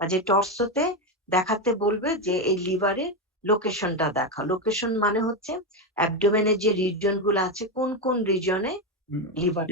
যে টর্সোতে দেখাতে বলবে যে এই লিভারের লোকেশনটা দেখা। লোকেশন মানে হচ্ছে অ্যাবডোমেনের যে রিজন গুলো আছে কোন কোন রিজনে liver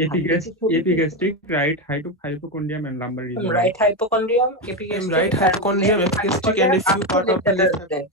epigastric, right hypochondrium and lumbar region. Right hypochondrium, epigastric, Right hypochondrium, epigastric, and a few part of the left.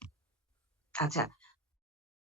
আচ্ছা,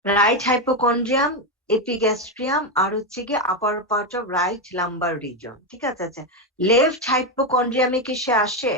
রাইট হাইপোকন্ড্রিয়াম, এপিগ্যাস্ট্রিয়াম আর হচ্ছে কি আপার part of right lumber reason. ঠিক আছে? আচ্ছা, লেফট হাইপোকন্ড্রিয়ামে কি সে আসে?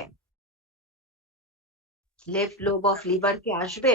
লেফট লোব অফ লিভার কি আসবে?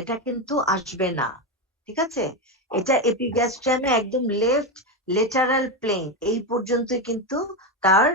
এটা কিন্তু আসবে না। ঠিক আছে? এটা এপিগ্যাস্ট্রিয়ামে একদম লেফট লেটারাল প্লেন এই পর্যন্ত কিন্তু তার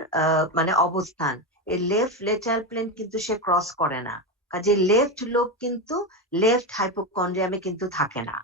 মানে অবস্থান। এই লেফট লেটারাল প্লেন কিন্তু সে ক্রস করে না, কাজে লেফট লোব কিন্তু লেফট হাইপোকন্ড্রিয়ামে কিন্তু থাকে না।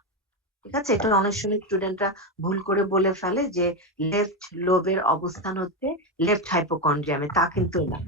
ঠিক আছে? এটা অনেক সময় স্টুডেন্টরা ভুল করে বলে ফেলে যে লেফট লোবের অবস্থান হচ্ছে লেফট হাইপোকন্ড্রিয়ামে, তা কিন্তু না।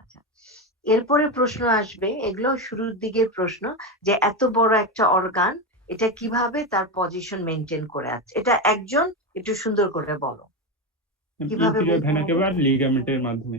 আচ্ছা, এরপরে প্রশ্ন আসবে, এগুলো শুরুর দিকের প্রশ্ন, যে এত বড় একটা অর্গান এটা কিভাবে তার পজিশন মেনটেন করে আছে? এটা একজন একটু সুন্দর করে বলো কিভাবে ইনফেরিয়র ভেনা কাভা আর লিগামেন্টের মাধ্যমে।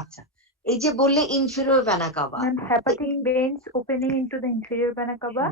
আচ্ছা, এই যে বললে inferior vena CAVA, hepatic veins opening into the inferior vena cava,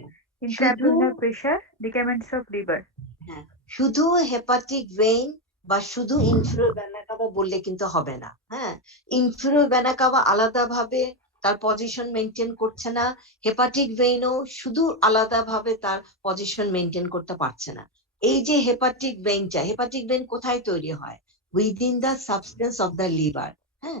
intraabdominal pressure, ligaments of liver. হ্যাঁ, শুধু হেপাটিক ভেইন বা শুধু ইনফেরিয়র ভেনা কাভা বললে কিন্তু হবে না। হ্যাঁ, ইনফেরিয়র ভেনা কাভা আলাদাভাবে তার পজিশন মেনটেন করছে না, হেপাটিক ভেইনও শুধু আলাদাভাবে তার পজিশন মেনটেন করতে পারছে না। এই যে হেপাটিক ভেইন কোথায় তৈরি হয়? Within the substance of the liver. হ্যাঁ,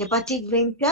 হেপাটিক ভেইনটা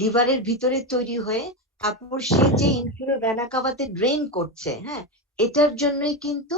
লিভারের ভিতরে তৈরি হয়ে তারপর সে যে ইনফেরিয়র ভেনা কাভাতে ড্রেন করছে, হ্যাঁ, এটার জন্যই কিন্তু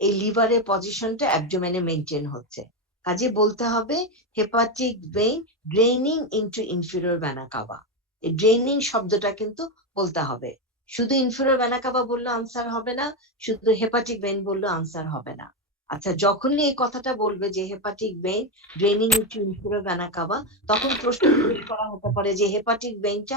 এই লিভারের পজিশনটা অ্যাবডোমেনে মেনটেন হচ্ছে। কাজে বলতে হবে hepatic vein draining into inferior vena CAVA. এই ড্রেনিং শব্দটা কিন্তু বলতে হবে। শুধু ইনফেরিয়র ভেনা কাভা বললে আনসার হবে না, শুধু হেপাটিক ভেইন বললে আনসার হবে না। আচ্ছা, যখনই এই কথাটা বলবে যে hepatic vein draining into inferior vena CAVA, তখন প্রশ্ন করা হতে পারে যে হেপাটিক ভেইনটা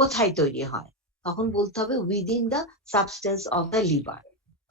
কোথায় তৈরি হয়? তখন বলতে হবে within the substance of the liver.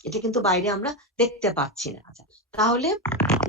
এটা কিন্তু বাইরে আমরা দেখতে পাচ্ছি না। আচ্ছা, তাহলে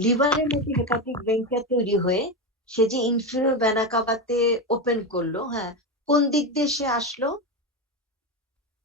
লিভারের মধ্যে হেপাটিক ভেনটা তৈরি হয়ে সে যে ইনফিরিয়র ভেনা কাভাতে ওপেন করলো, হ্যাঁ, কোন দিক দিয়ে সে আসলো?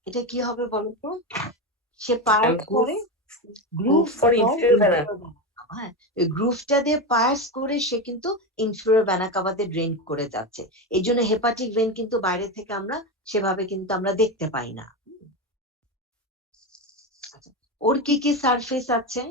এটা কি হবে বলতো? সে পায়াস করে গ্রুভ for inferior vena। হ্যাঁ, এই গ্রুভটা দিয়ে পায়াস করে সে কিন্তু ইনফিরিয়র ভেনা কাভাতে ড্রেন করে যাচ্ছে। এই জন্য হেপাটিক ভেন কিন্তু বাইরে থেকে আমরা সেভাবে কিন্তু আমরা দেখতে পাই না। ওর কি কি সারফেস আছে?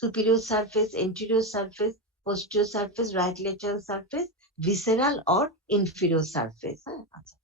Superior surface, anterior surface, posterior surface, right lateral surface, visceral or inferior surface. হ্যাঁ, আচ্ছা,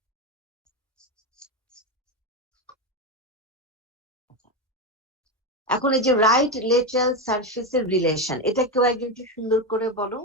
এখন এই যে রাইট লেটারাল সারফেসের রিলেশন, এটা কেউ একজন একটু সুন্দর করে বলো।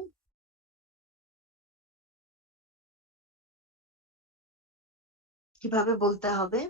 কিভাবে বলতে হবে?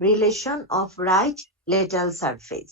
Relation of right lateral surface.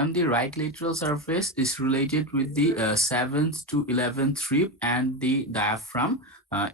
And the right lateral surface is related with the 7th to 11th rib and the diaphragm.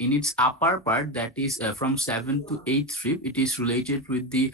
In its upper part, that is from 7th to 8th rib, it is related with the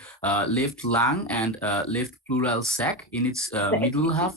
left lung and left pleural sac. In its middle half,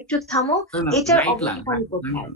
একটু থামো, এটার অবস্থান কোথায়?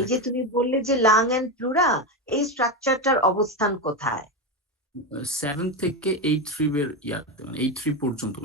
এই যে তুমি বললে যে লাং এন্ড প্লুরা, এই স্ট্রাকচারটার অবস্থান কোথায়? 7th থেকে 8th rib এর ইয়াতে, মানে 8th rib পর্যন্ত।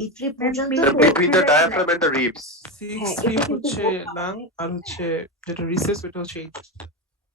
এই ট্রি পর্যন্ত between the diaphragm and the ribs। 6th rib হচ্ছে লাং আর হচ্ছে যেটা রিসেস ওটা হচ্ছে 8th।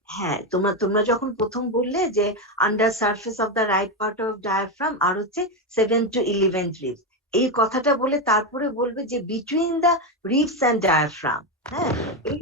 হ্যাঁ, তোমরা যখন প্রথম বললে যে under surface of the right part of diaphragm আর হচ্ছে 7 to 11th রিবস, এই কথাটা বলে তারপরে বলবে যে between the ribs and diaphragm, হ্যাঁ, এই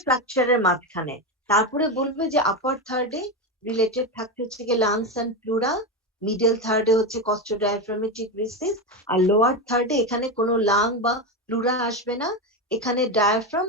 স্ট্রাকচারের মাঝখানে, তারপরে বলবে যে আপার থার্ডে রিলেটেড থাকতে হচ্ছে কি লাংস এন্ড প্লুরা, মিডল থার্ডে হচ্ছে কস্টোডায়াফ্রামেটিক রিসেস, আর লোয়ার থার্ডে এখানে কোনো লাং বা প্লুরা আসবে না, এখানে ডায়াফ্রাম,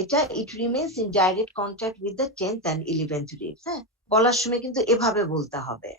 এটা it remains in direct contact with the 10th and 11th ribs. হ্যাঁ, বলার সময় কিন্তু এভাবে বলতে হবে।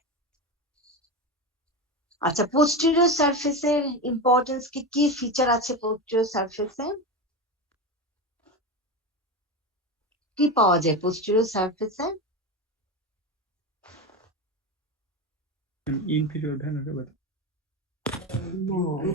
আচ্ছা, পোস্টেরিয়র সারফেসের ইম্পর্টেন্স কি কি ফিচার আছে? পোস্টেরিয়র সারফেসে কি পাওয়া যায়? পোস্টেরিয়র সারফেসে inferior vena CAVA,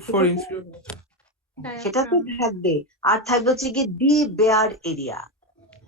for inferior সেটা তো থাকবে, আর থাকবে হচ্ছে কি ডি বেয়ার এরিয়া,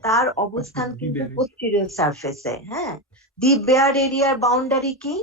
তার অবস্থান কিন্তু পোস্টেরিয়র সারফেসে। হ্যাঁ, ডি বেয়ার এরিয়ার বাউন্ডারি কি?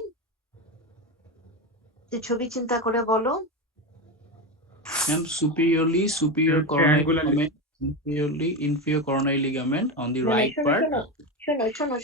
ছবি চিন্তা করে বলো। And superior coronary ligament, inferior coronary ligament on the right part.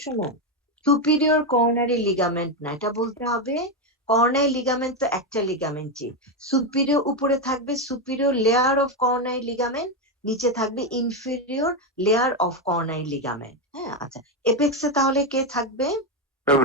শোনো, সুপিরিয়র কর্নারি লিগামেন্ট না, এটা বলতে হবে কর্নারি লিগামেন্ট তো একটা লিগামেন্টই। সুপিরিয়র উপরে থাকবে superior layer of coronary ligament, নিচে থাকবে inferior layer of coronary ligament. হ্যাঁ, আচ্ছা, এপেক্সে তাহলে কে থাকবে?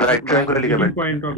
Right triangular ligament.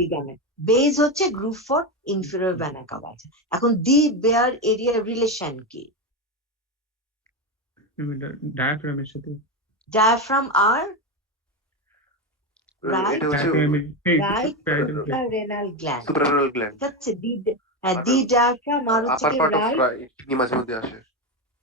Ligament. Base হচ্ছে groove for inferior vena cava. এখন দি বেয়ার এরিয়া রিলেশন কি? ডায়াফ্রামের সাথে। ডায়াফ্রাম আর এটা হচ্ছে right suprarenal gland. Suprarenal gland. ঠিক আছে, দি ডায়াফ্রাম আর হচ্ছে আপার পার্ট অফ রাইট, কিডনি মাঝে মধ্যে আসে।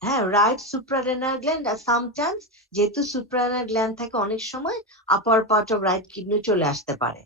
হ্যাঁ, রাইট সুপ্রারেনাল গ্ল্যান্ড। আর সামটাইমস যেহেতু সুপ্রারেনাল গ্ল্যান্ড থাকে, অনেক সময় আপার পার্ট অফ রাইট কিডনি চলে আসতে পারে,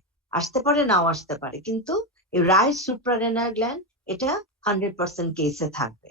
নাও আসতে পারে, কিন্তু এই রাইট সুপ্রারেনাল গ্ল্যান্ড এটা 100% কেসে থাকবে।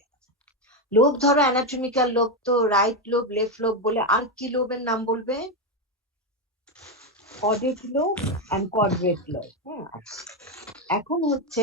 লোব ধরো, অ্যানাটমিক্যাল লোব তো রাইট লোব, লেফট লোব বলে, আর কি লোবের নাম বলবে? Caudate lobe and quadrate lobe. হ্যাঁ, এখন হচ্ছে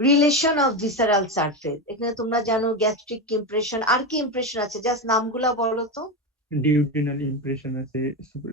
রিলেশন অফ ভিসারাল সারফেস। এখানে তোমরা জানো গ্যাস্ট্রিক ইমপ্রেশন, আর কি ইমপ্রেশন আছে? জাস্ট নামগুলা বলো তো। ডিউডিনাল ইমপ্রেশন আছে,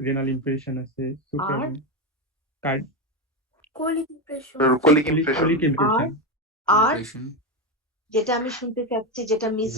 রেনাল ইমপ্রেশন আছে, কোলিক ইমপ্রেশন, কোলিক ইমপ্রেশন। আর যেটা আমি শুনতে চাচ্ছি, যেটা মিস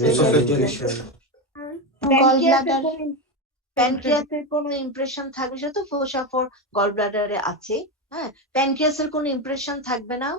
প্যানক্রিয়াসের কোনো ইমপ্রেশন থাকবে? সেটা তো ফোসা ফর গল ব্লাডারে আছে। হ্যাঁ, প্যানক্রিয়াসের কোনো ইমপ্রেশন থাকবে না?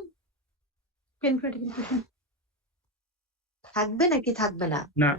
থাকবে নাকি থাকবে না? না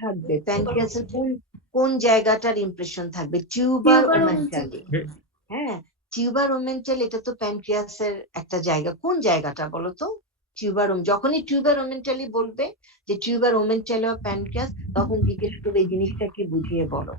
থাকবে। প্যানক্রিয়াসের কোন জায়গাটার ইমপ্রেশন থাকবে? টিউবার ওমেন্টালি। হ্যাঁ, টিউবার ওমেন্টাল, এটা তো প্যানক্রিয়াসের একটা জায়গা। কোন জায়গাটা বলো তো? টিউবার। যখনই টিউবার ওমেন্টালি বলবে যে টিউবার ওমেন্টালি অফ প্যানক্রিয়াস, তখন জিজ্ঞেস করবে এই জিনিসটা কি, বুঝিয়ে বলো।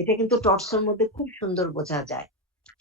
এটা কিন্তু টর্সের মধ্যে খুব সুন্দর বোঝা যায়।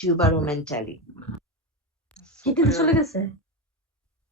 টিউবারোমেন্টালি। হিটেতে চলে গেছে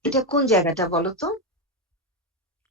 এটা কোন জায়গাটা বলো তো?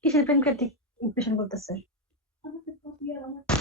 কিসের প্যানক্রিয়াটিক ইনফেকশন করতেছে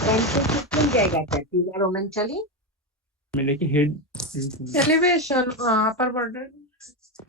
প্যানক্রিয়াসের কোন জায়গাটা টিউবারোমেন্টালি? মানে কি head Elevation, upper border.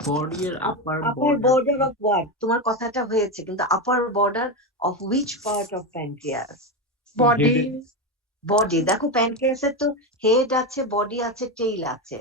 Body এর upper upper border border of what? তোমার কথাটা হয়েছে, কিন্তু upper border of which part of pancreas? Body. Body. দেখো প্যানক্রিয়াসের তো হেড আছে, বডি আছে, টেইল আছে।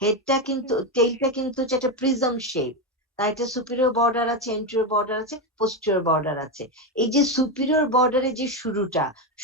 হেডটা কিন্তু, টেইলটা কিন্তু একটা প্রিজম শেপ, তাই এটা সুপিরিয়র বর্ডার আছে, এন্টেরিয়র বর্ডার আছে, পোস্টেরিয়র বর্ডার আছে। এই যে সুপিরিয়র বর্ডারে যে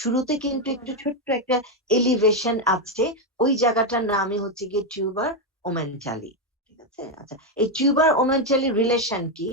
শুরুতে কিন্তু একটু ছোট্ট একটা এলিভেশন আছে, ওই জায়গাটার নামই হচ্ছে গিয়ে টিউবার ওমেন্টালি। ঠিক আছে? আচ্ছা, এই টিউবার ওমেন্টালি রিলেশন কি?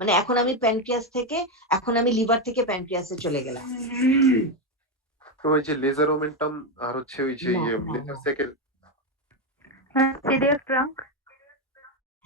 মানে এখন আমি প্যানক্রিয়াস থেকে, এখন আমি লিভার থেকে প্যানক্রিয়াসে চলে গেলাম। তো ওই যে লেজার ওমেন্টাম আর হচ্ছে ওই যে লেজার সেকের সিলিয়াক ট্রাঙ্ক।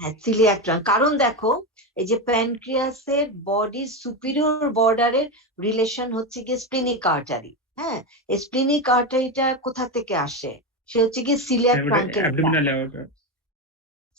হ্যাঁ, সিলিয়াক ট্রাঙ্ক। কারণ দেখো এই যে প্যানক্রিয়াসের বডির সুপিরিয়র বর্ডারের রিলেশন হচ্ছে গিয়ে স্প্লিনিক আর্টারি। হ্যাঁ, এই স্প্লিনিক আর্টারিটা কোথা থেকে আসে? সে হচ্ছে গিয়ে সিলিয়াক ট্রাঙ্কের, অ্যাবডোমিনাল এয়ারটা।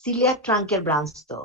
সিলিয়াক ট্রাঙ্কের ব্রাঞ্চ তো।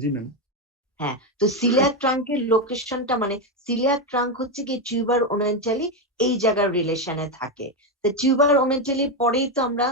জি ম্যাম। হ্যাঁ, তো সিলিয়াক ট্রাঙ্কের লোকেশনটা, মানে সিলিয়াক ট্রাঙ্ক হচ্ছে কি টিউবার ওমেন্টালি এই জায়গার রিলেশনে থাকে। তো টিউবার ওমেন্টালি পরেই তো আমরা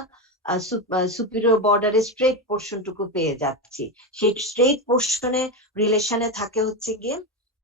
সুপিরিয়র বর্ডারে স্ট্রেট পোর্শনটুকু পেয়ে যাচ্ছি। সেই স্ট্রেট পোর্শনে রিলেশনে থাকে হচ্ছে গিয়ে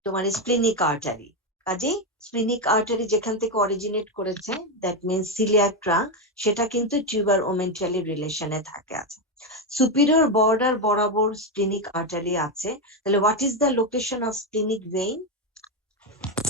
তোমার স্প্লিনিক আর্টারি। কাজেই স্প্লিনিক আর্টারি যেখান থেকে অরিজিনেট করেছে, দ্যাট মিনস সিলিয়াক ট্রাঙ্ক, সেটা কিন্তু টিউবার ওমেন্টালি রিলেশনে থাকে। আছে সুপিরিয়র বর্ডার বরাবর স্প্লিনিক আর্টারি আছে। তাহলে what is the location of splenic vein?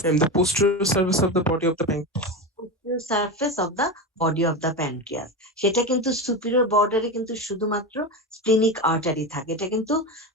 And the posterior surface of the body of the pancreas. posterior surface of the body of the pancreas। সেটা কিন্তু সুপিরিয়র বর্ডারে কিন্তু শুধুমাত্র স্প্লিনিক আর্টারি থাকে। এটা কিন্তু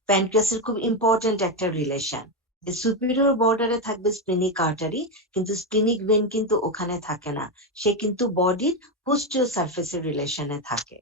প্যানক্রিয়াসের খুব ইম্পর্টেন্ট একটা রিলেশন। সুপিরিয়র বর্ডারে থাকবে স্প্লিনিক আর্টারি, কিন্তু স্প্লিনিক ভেইন কিন্তু ওখানে থাকে না, সে কিন্তু বডির পোস্টেরিয়র সারফেসের রিলেশনে থাকে।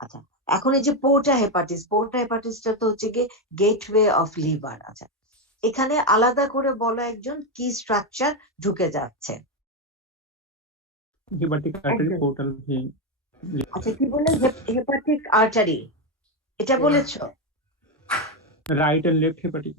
আচ্ছা, এখন এই যে পোর্টা হেপাটিসটা তো হচ্ছে গিয়ে গেটওয়ে অফ লিভার। আচ্ছা, এখানে আলাদা করে বলো একজন কি স্ট্রাকচার ঢুকে যাচ্ছে। Hepatic artery, portal vein. আচ্ছা, কি বললেন? হেপাটিক আর্টারি, এটা বলেছো? রাইট এন্ড লেফট হেপাটিক,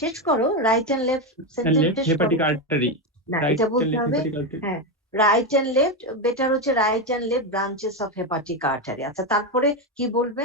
শেষ করো, right and left sentence. Hepatic artery, না, রাইট এটা এন্ড বলতে লেফট হবে, হেপাটিক আর্টারি। হ্যাঁ, রাইট এন্ড লেফট, বেটার হচ্ছে right and left branches of hepatic artery. আচ্ছা, তারপরে কি বলবে?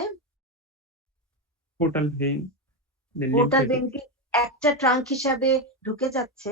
পোর্টাল ভেইন, পোর্টাল ভেইন কি একটা ট্রাঙ্ক হিসাবে ঢুকে যাচ্ছে?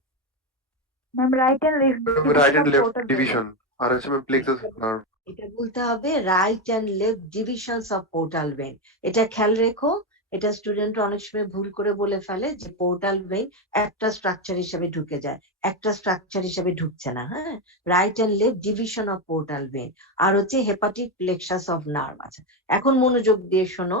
Ma'am right and left division আর হচ্ছে প্লেক্সাস নার্ভ। এটা বলতে হবে right and left divisions of portal vein. এটা খেয়াল রেখো, এটা স্টুডেন্ট অনেক সময় ভুল করে বলে ফেলে যে পোর্টাল ভেইন একটা স্ট্রাকচার হিসেবে ঢুকে যায়, একটা স্ট্রাকচার হিসেবে ঢুকছে না। হ্যাঁ, right and left division of portal vein আর হচ্ছে হেপাটিক প্লেক্সাস অফ নার্ভ। আছে, এখন মনোযোগ দিয়ে শোনো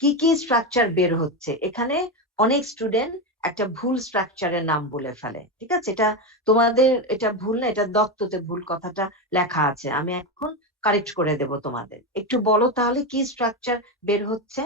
কি কি স্ট্রাকচার বের হচ্ছে। এখানে অনেক স্টুডেন্ট একটা ভুল স্ট্রাকচারের নাম বলে ফেলে। ঠিক আছে, এটা তোমাদের এটা ভুল না, এটা দত্ততে ভুল কথাটা লেখা আছে, আমি এখন কারেক্ট করে দেব তোমাদের। একটু বলো তাহলে কি স্ট্রাকচার বের হচ্ছে?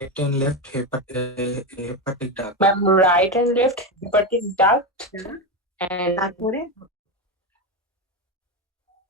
Right and left hepatic duct. Ma'am, right and left hepatic duct and তারপরে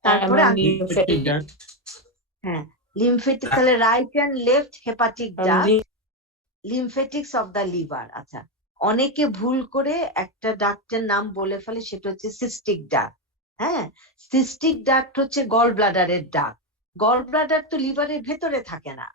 হেপাটিক ডাক্ট, হ্যাঁ, লিম্ফেটিক। তাহলে right and left hepatic duct, lymphatics of the liver. আচ্ছা, অনেকে ভুল করে একটা ডাক্টের নাম বলে ফেলে, সেটা হচ্ছে সিস্টিক ডাক্ট। হ্যাঁ, সিস্টিক ডাক্ট হচ্ছে গল ব্লাডারের ডাক্ট। গল ব্লাডার তো লিভারের ভেতরে থাকে না,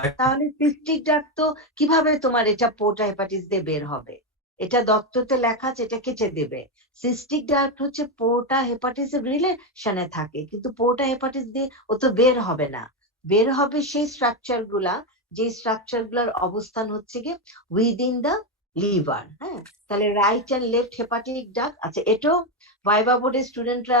তাহলে সিস্টিক ডাক্ট তো কিভাবে তোমার এটা পোর্টা হেপাটিস দিয়ে বের হবে? এটা দত্ততে লেখা আছে, এটা কেটে দেবে। সিস্টিক ডাক্ট হচ্ছে পোর্টা হেপাটিস রিলেশনে থাকে, কিন্তু পোর্টা হেপাটিস দিয়ে ও তো বের হবে না। বের হবে সেই স্ট্রাকচার গুলা, যে স্ট্রাকচার গুলার অবস্থান হচ্ছে গিয়ে উইদিন দ্য লিভার। হ্যাঁ, তাহলে right and left hepatic duct. আচ্ছা, এটাও ভাইবা বোর্ডে স্টুডেন্টরা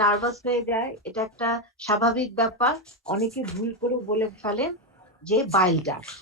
নার্ভাস হয়ে যায়, এটা একটা স্বাভাবিক ব্যাপার। অনেকে ভুল করে বলে ফেলে যে বাইল ডাক্ট,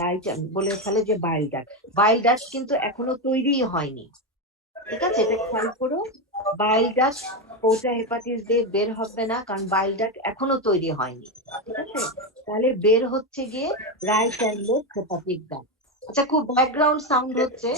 রাইট বলে ফেলে যে বাইল ডাক্ট। বাইল ডাক্ট কিন্তু এখনো তৈরি হয়নি। ঠিক আছে, এটা খেয়াল করো, বাইল ডাক্ট পোর্টা হেপাটিস দিয়ে বের হবে না, কারণ বাইল ডাক্ট এখনো তৈরি হয়নি। ঠিক আছে, তাহলে বের হচ্ছে গিয়ে right and left hepatic duct. আচ্ছা, খুব ব্যাকগ্রাউন্ড সাউন্ড হচ্ছে,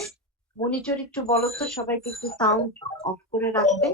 মনিটর একটু বলো তো সবাইকে একটু সাউন্ড অফ করে রাখবে।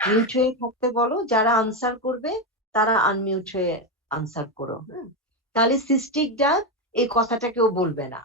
মিউট হয়ে থাকতে বলো, যারা আনসার করবে তারা আনমিউট হয়ে আনসার করো। তাহলে সিস্টিক ডাক এই কথাটা কেউ বলবে না।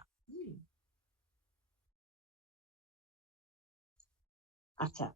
আচ্ছা,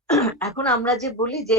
এখন আমরা যে বলি যে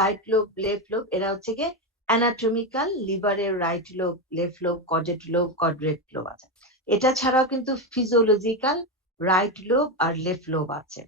রাইট লোব লেফট লোব, এরা হচ্ছে গিয়ে অ্যানাটমিক্যাল, লিভারের right lobe left lobe caudate lobe quadrate lobe আছে। এটা ছাড়াও কিন্তু ফিজিওলজিক্যাল রাইট লোব আর লেফট লোব আছে।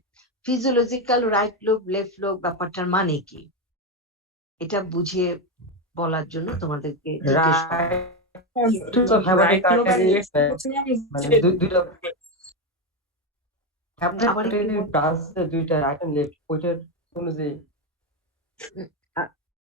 Physiological right lobe left lobe ব্যাপারটার মানে কি এটা বুঝিয়ে বলার জন্য তোমাদেরকে জিজ্ঞেস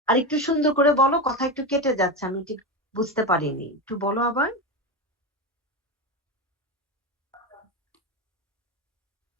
আর একটু সুন্দর করে বলো, কথা একটু কেটে যাচ্ছে, আমি ঠিক বুঝতে পারিনি, একটু বলো আবার,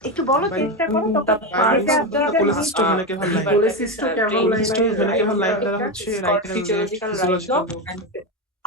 একটু বলো চেষ্টা করো।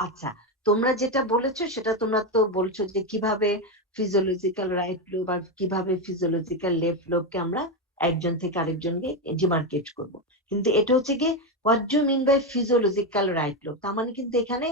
আচ্ছা, তোমরা যেটা বলেছো সেটা তোমরা তো বলছো যে কিভাবে ফিজিওলজিক্যাল রাইট লোব আর কিভাবে ফিজিওলজিক্যাল লেফট লোবকে আমরা একজন থেকে আরেকজনকে ডিমার্কেট করব, কিন্তু এটা হচ্ছে কি what do mean by physiological right lobe, তার মানে কিন্তু এখানে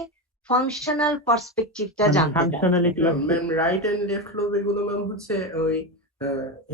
ফাংশনাল পার্সপেক্টিভটা জানতে ma'am right and left lobe এগুলো ম্যাম হচ্ছে ওই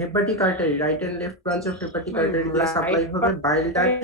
hepatic artery, right and left branch of hepatic artery দিয়ে সাপ্লাই হবে bile duct,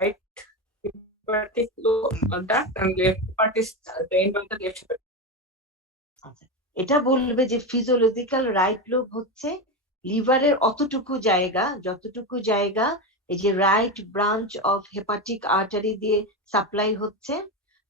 right hepatic duct and left part is drained by the left hepatic. এটা বলবে যে ফিজিওলজিক্যাল রাইট লোব হচ্ছে লিভারের অতটুকু জায়গা, যতটুকু জায়গা এই যে right branch of hepatic artery দিয়ে সাপ্লাই হচ্ছে,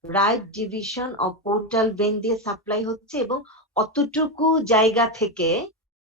right division of portal when দিয়ে সাপ্লাই হচ্ছে, এবং অতটুকু জায়গা থেকে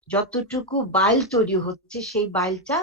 যতটুকু বাইল তৈরি হচ্ছে সেই বাইলটা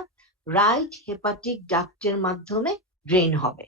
রাইট হেপাটিক ডাক্টের মাধ্যমে ড্রেন হবে।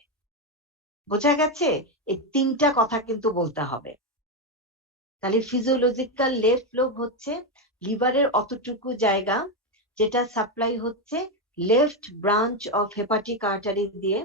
বোঝা গেছে? এই তিনটা কথা কিন্তু বলতে হবে। তাহলে ফিজিওলজিক্যাল লেফট লোব হচ্ছে লিভারের অতটুকু জায়গা যেটা সাপ্লাই হচ্ছে left branch of hepatic artery দিয়ে,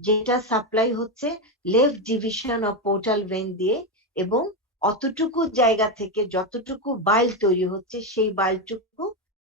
যেটা সাপ্লাই হচ্ছে left division of portal when দিয়ে, এবং অতটুকু জায়গা থেকে যতটুকু বাইল তৈরি হচ্ছে সেই বাইলটুকু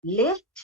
লেফট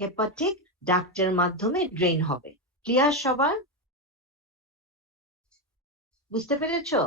হেপাটিক ডাক্টের মাধ্যমে ড্রেন হবে। ক্লিয়ার সবার? বুঝতে পেরেছো?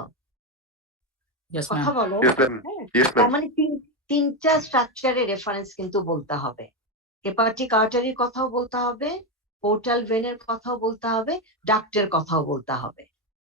কথা বলো। তার মানে তিনটা স্ট্রাকচারের রেফারেন্স কিন্তু বলতে হবে, হেপাটিক আর্টারির কথাও বলতে হবে, পোর্টাল ভেনের কথাও বলতে হবে, ডাক্টের কথাও বলতে হবে।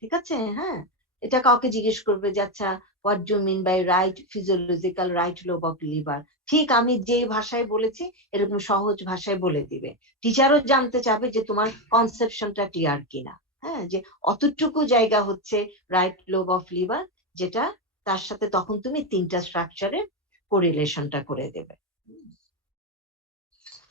ঠিক আছে? হ্যাঁ, এটা কাউকে জিজ্ঞেস করবে যে আচ্ছা what do mean by right physiological right lobe of liver, ঠিক আমি যে ভাষায় বলেছি এরকম সহজ ভাষায় বলে দিবে। টিচারও জানতে চাবে যে তোমার কনসেপশনটা ক্লিয়ার কিনা। হ্যাঁ, যে অতটুকু জায়গা হচ্ছে রাইট লোব অফ লিভার, যেটা তার সাথে তখন তুমি তিনটা স্ট্রাকচারের কোরিলেশনটা করে দেবে।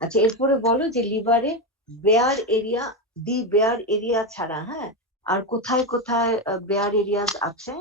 আচ্ছা, এরপরে বলো যে লিভারে বেয়ার এরিয়া, দি বেয়ার এরিয়া ছাড়া হ্যাঁ আর কোথায় কোথায় বেয়ার এরিয়াস আছে?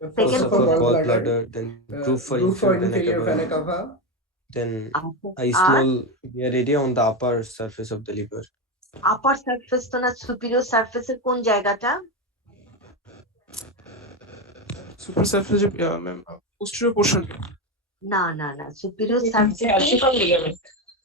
Gallbladder, then groove for inferior vena cava, then a small bare area on the upper surface of the liver. Upper surface তো না, superior surface এর কোন জায়গাটা? Superior surface ma'am posterior portion। না না না, superior surface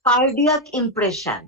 কার্ডিয়াক ইমপ্রেশন।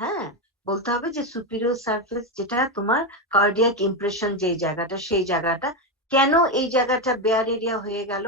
হ্যাঁ, বলতে হবে যে superior surface যেটা তোমার কার্ডিয়াক ইমপ্রেশন যে জায়গাটা, সেই জায়গাটা কেন এই জায়গাটা বেয়ার এরিয়া হয়ে গেল?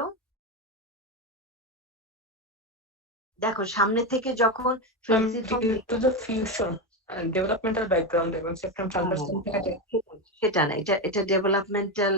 দেখো সামনে থেকে যখন ডেভেলপমেন্টাল ব্যাকগ্রাউন্ড এবং সেপ্টাম সালভাস সেটা না, এটা ডেভেলপমেন্টাল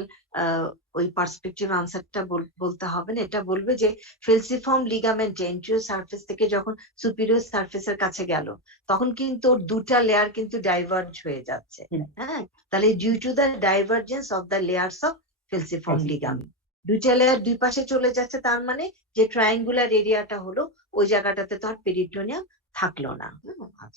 ওই পার্সপেক্টিভ আনসারটা বলতে হবে না। এটা বলবে যে ফেলসিফর্ম লিগামেন্ট এন্টেরিয়র সারফেস থেকে যখন সুপিরিয়র সারফেসের কাছে গেল তখন কিন্তু ওর দুটা লেয়ার কিন্তু ডাইভার্জ হয়ে যাচ্ছে। হ্যাঁ, তাহলে due to the divergence of the layers of falciform ligament, দুইটা লেয়ার দুই পাশে চলে যাচ্ছে, তার মানে যে ট্রায়াঙ্গুলার এরিয়াটা হলো ওই জায়গাটাতে তো আর পেরিটোনিয়াম থাকলো না।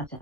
আচ্ছা,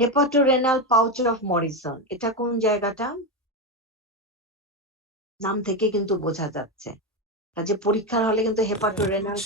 হেপাটোরেনাল পাউচ অফ মরিসন, এটা কোন জায়গাটা? নাম থেকে কিন্তু বোঝা যাচ্ছে, যে পরীক্ষার হলে কিন্তু hepatorenal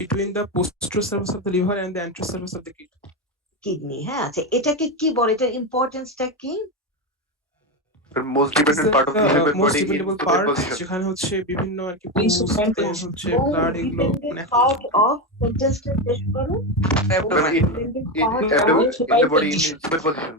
between the posterior surface of the liver and the anterior surface of the kidney. হ্যাঁ, আচ্ছা এটাকে কি বলে, এটার ইম্পর্টেন্সটা কি? most It's dependent part of the the human most body in dependable human part position. যেখানে হচ্ছে বিভিন্ন আর কি Please pus, suspend then it. হচ্ছে Most blood এগুলো dependent মানে part of সেন্টেন্সটা শেষ করো Well, most in dependent in part abdomen, of in the body in human position.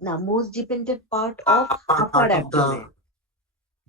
না most dependent part of Upper upper part of the abdomen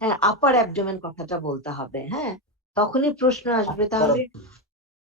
হ্যাঁ আপার abdomen কথাটা বলতে হবে হ্যাঁ তখনই প্রশ্ন আসবে তাহলে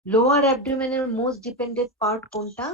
লোয়ার অ্যাবডোমেনের মোস্ট ডিপেন্ডেন্ট পার্ট কোনটা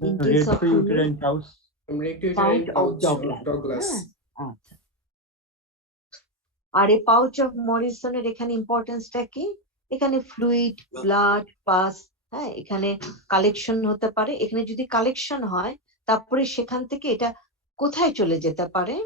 in case of Retrouterine pouch. Retrouterine pouch of Douglas. হ্যাঁ আচ্ছা আর এই পাউচ অফ মরিসনের এখানে ইম্পর্টেন্সটা কি এখানে ফ্লুইড ব্লাড পাস হ্যাঁ এখানে কালেকশন হতে পারে এখানে যদি কালেকশন হয় তারপরে সেখান থেকে এটা কোথায় চলে যেতে পারে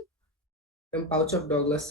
Pouch of Douglas.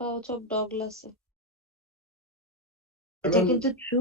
Pouch of Douglas. এটা কিন্তু ট্রু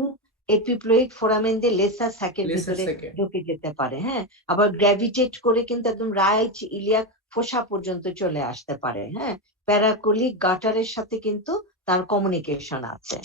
এপিপ্লয়েড ফোরামেন দিয়ে লেসার স্যাকের Lesser ভিতরে sac-এ। ঢুকে যেতে পারে হ্যাঁ আবার গ্র্যাভিটেট করে কিন্তু একদম রাইট ইলিয়াক ফোসা পর্যন্ত চলে আসতে পারে হ্যাঁ প্যারাকোলিক গাটারের সাথে কিন্তু তার কমিউনিকেশন আছে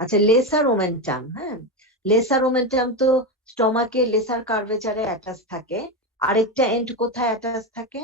আচ্ছা লেসার ওমেন্টাম হ্যাঁ লেসার ওমেন্টাম তো স্টমাকে লেসার কার্ভেচারে অ্যাটাচ থাকে আরেকটা এন্ড কোথায় অ্যাটাচ থাকে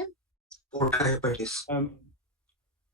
porta hepatis.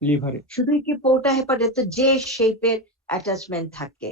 লিভারে শুধুই কি পোর্টা হেপাটাইটিস তো যে শেপের অ্যাটাচমেন্ট থাকে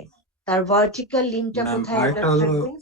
তার ভার্টিক্যাল লিম্বটা Ma'am, কোথায় আরেকটা অ্যাটাচ হলো থাকে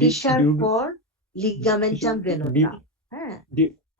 ফিশার ফর লিগামেন্টাম ভেনোসাম হ্যাঁ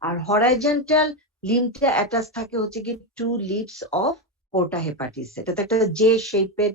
আর হরাইজন্টাল লিম্বটা অ্যাটাচ থাকে হচ্ছে কি টু লিভস অফ পোর্টা হেপাটিস এটা তো একটা যে শেপের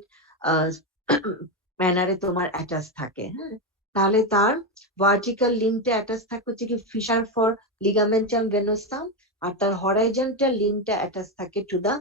ম্যানারে তোমার অ্যাটাচ থাকে হ্যাঁ তাহলে তার ভার্টিক্যাল লিম্বটা অ্যাটাচ থাকে হচ্ছে কি ফিশার ফর লিগামেন্টাম ভেনোসাম আর তার হরাইজন্টাল লিম্বটা অ্যাটাচ থাকে to the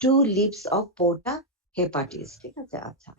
two leaves of porta hepatis ঠিক আছে আচ্ছা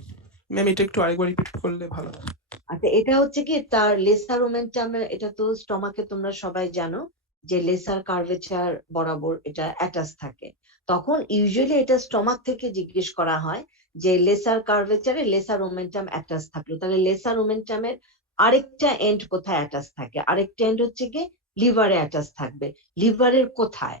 ম্যাম এটা একটু আরেকবার রিপিট করলে ভালো হয় আচ্ছা এটা হচ্ছে কি তার লেসার ওমেন্টামের এটা তো স্টমাকে তোমরা সবাই জানো যে লেসার কার্ভেচার বরাবর এটা অ্যাটাচ থাকে তখন ইউজুয়ালি এটা স্টমাক থেকে জিজ্ঞেস করা হয় যে লেসার কার্ভেচারে লেসার ওমেন্টাম অ্যাটাচ থাকলো তাহলে লেসার ওমেন্টামের আরেকটা এন্ড কোথায় অ্যাটাচ থাকে আরেকটা এন্ড হচ্ছে কি লিভারে অ্যাটাচ থাকবে লিভারের কোথায়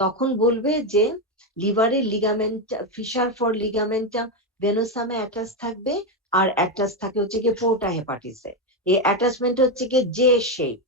তখন বলবে যে লিভারের লিগামেন্ট ফিশার ফর লিগামেন্টাম ভেনোসামে অ্যাটাচ থাকবে আর অ্যাটাচ থাকে হচ্ছে কি পোর্টা হেপাটিসে এই অ্যাটাচমেন্ট হচ্ছে কি জে শেপ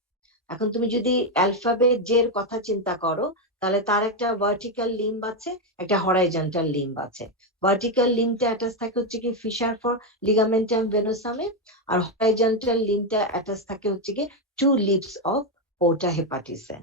এখন তুমি যদি অ্যালফাবেট জে এর কথা চিন্তা করো তাহলে তার একটা ভার্টিক্যাল লিম্ব আছে একটা হরাইজন্টাল লিম্ব আছে ভার্টিক্যাল লিম্বটা অ্যাটাচ থাকে হচ্ছে কি ফিশার ফর লিগামেন্টাম ভেনোসামে আর হরাইজন্টাল লিম্বটা অ্যাটাচ থাকে হচ্ছে কি টু লিভস অফ পোর্টা হেপাটিসে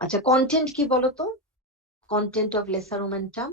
আচ্ছা কন্টেন্ট কি বলতো content of lesser omentum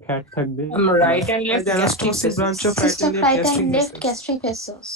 fat থাকবে Right and left the gastric anastomosis branch vessels. of right System and right left and gastric left vessels. gastric vessels.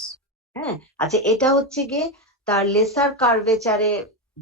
হ্যাঁ আচ্ছা এটা হচ্ছে গিয়ে তার লেসার কার্ভেচারে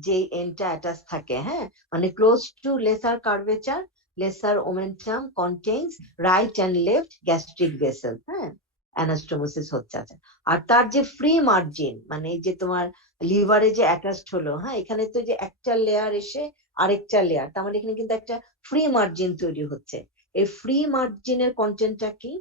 যে এন্ডটা অ্যাটাচ থাকে হ্যাঁ মানে close to lesser curvature lesser omentum contains right and left gastric vessel হ্যাঁ অ্যানাস্টোমোসিস হচ্ছে আচ্ছা আর তার যে ফ্রি মার্জিন মানে এই যে তোমার লিভারে যে অ্যাটাচড হলো হ্যাঁ এখানে তো যে একটা লেয়ার এসে আরেকটা লেয়ার তার মানে এখানে কিন্তু একটা ফ্রি মার্জিন তৈরি হচ্ছে এই ফ্রি মার্জিনের কন্টেন্টটা কি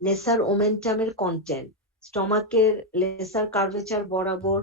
লেসার ওমেন্টামের কন্টেন্ট স্টমাকের লেসার কার্ভেচার বরাবর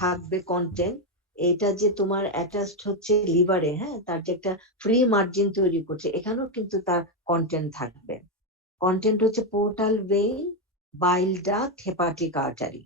থাকবে কন্টেন্ট এটা যে তোমার অ্যাটাচড হচ্ছে লিভারে হ্যাঁ তার যে একটা ফ্রি মার্জিন তৈরি করছে এখানেও কিন্তু তার কন্টেন্ট থাকবে কন্টেন্ট হচ্ছে পোর্টাল ভেইন বাইল ডাক্ট হেপাটিক আর্টারি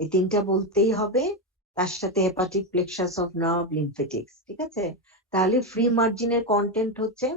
এই তিনটা বলতেই হবে তার সাথে হেপাটিক প্লেক্সাস অফ নার্ভ লিম্ফেটিক্স ঠিক আছে তাহলে ফ্রি মার্জিনের কন্টেন্ট হচ্ছে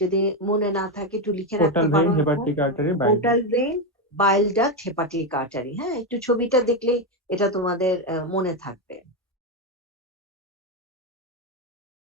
যদি মনে না থাকে একটু লিখে রাখতে পোর্টাল পারো vein hepatic artery portal vein বাইল ডাক্ট হেপাটিক আর্টারি হ্যাঁ একটু ছবিটা দেখলে এটা তোমাদের মনে থাকবে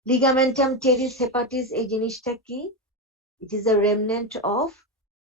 লিগামেন্টাম টেরিস হেপাটিস এই জিনিসটা কি it is a remnant of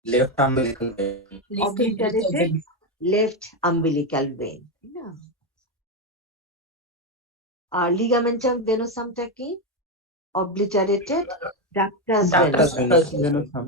Left umbilical vein. obliterated left umbilical vein না আর লিগামেন্টাম ভেনোসামটা কি obliterated ductus venosum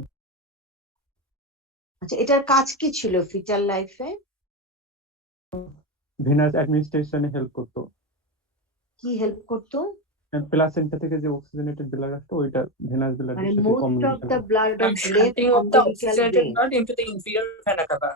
আচ্ছা এটার কাজ কি ছিল ফিটাল লাইফে ভেনাস অ্যাডমিনিস্ট্রেশনে হেল্প করতো কি হেল্প করতো প্লাসেন্টা থেকে যে অক্সিজেনেটেড ব্লাড আসতো ওইটা ভেনাস ব্লাডের মানে সাথে most of communicate the blood of left Shunting of the umbilical oxygenated vein blood into the inferior vena cava.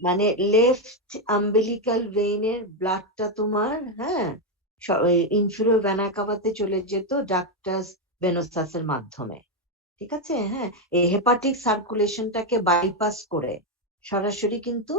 মানে লেফট আম্বিলিক্যাল ভেইনের ব্লাডটা তোমার হ্যাঁ ইনফিরিয়র ভেনা কাভাতে চলে যেত ডাক্টাস ভেনোসাসের মাধ্যমে ঠিক আছে? হ্যাঁ, এই হেপাটিক সার্কুলেশনটাকে বাইপাস করে সরাসরি কিন্তু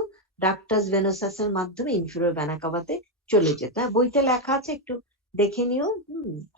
ডাক্টাস ভেনোসাসের মাধ্যমে ইনফিরিয়র ভেনা কাভাতে চলে যেত। হ্যাঁ, বইতে লেখা আছে, একটু দেখে নিও।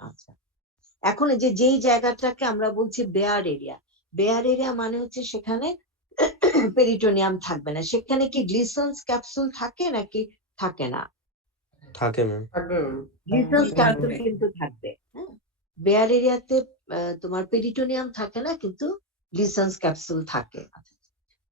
আচ্ছা, এখন এই যে যেই জায়গাটাকে আমরা বলছি বেয়ার এরিয়া, বেয়ার এরিয়া মানে হচ্ছে সেখানে পেরিটোনিয়াম থাকবে না। সেখানে কি গ্লিসন্স ক্যাপসুল থাকে নাকি থাকে না? থাকে ম্যাম। গ্লিসন্স ক্যাপসুল থাকবে। কিন্তু থাকবে। হ্যাঁ, বেয়ার এরিয়াতে তোমার পেরিটোনিয়াম থাকে না, কিন্তু গ্লিসন্স ক্যাপসুল থাকে।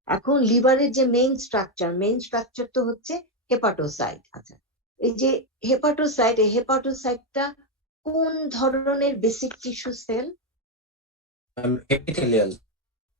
এখন লিভারের যে মেইন স্ট্রাকচার তো হচ্ছে হেপাটোসাইট। আচ্ছা, এই যে হেপাটোসাইট, এই হেপাটোসাইটটা কোন ধরনের বেসিক টিস্যু সেল? এপিথেলিয়াল।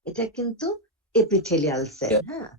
এটা কিন্তু এপিথেলিয়াল সেল। হ্যাঁ,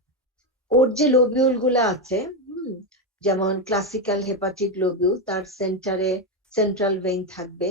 ওর যে লোবিউল গুলা আছে, যেমন ক্লাসিক্যাল হেপাটিক লোবিউল, তার সেন্টারে সেন্ট্রাল ভেইন থাকবে।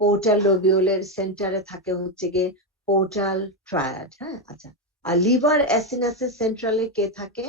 পোর্টাল লোবিউলের সেন্টারে থাকে হচ্ছে গিয়ে পোর্টাল ট্রায়াড। হ্যাঁ, আচ্ছা, আর লিভার অ্যাসিনাসের সেন্ট্রালে কে থাকে?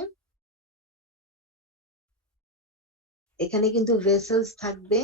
এখানে কিন্তু ভেসেলস থাকবে।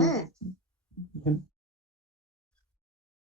হ্যাঁ,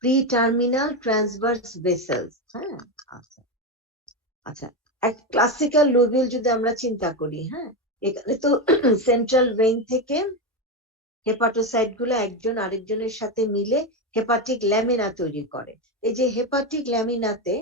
প্রি টার্মিনাল ট্রান্সভার্স ভেসেলস। হ্যাঁ, আচ্ছা আচ্ছা, এক ক্লাসিক্যাল লোবিউল যদি আমরা চিন্তা করি, হ্যাঁ, এখানে তো সেন্ট্রাল ভেইন থেকে হেপাটোসাইট গুলো একজন আরেকজনের সাথে মিলে হেপাটিক ল্যামিনা তৈরি করে। এই যে হেপাটিক ল্যামিনাতে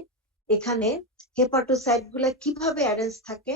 এখানে হেপাটোসাইট গুলা কিভাবে অ্যারেঞ্জ থাকে?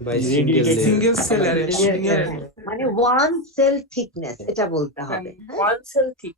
By single Single cell array, single array. মানে ওয়ান সেল থিকনেস, এটা বলতে হবে। One cell thick,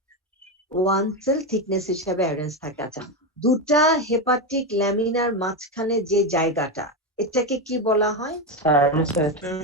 one cell thickness হিসাবে অ্যারেঞ্জ থাকে। আচ্ছা, দুটা হেপাটিক ল্যামিনার মাঝখানে যে জায়গাটা, এটাকে কি বলা হয়?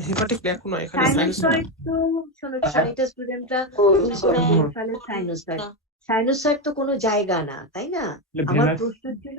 Hepatic lacuna, এখানে সাইনোসয়েড। তো শোনো, এটা স্টুডেন্টরা ভুল করে বলে ফেলে সাইনোসয়েড। সাইনোসয়েড তো কোনো জায়গা না, তাই না? আমার প্রশ্ন ছিল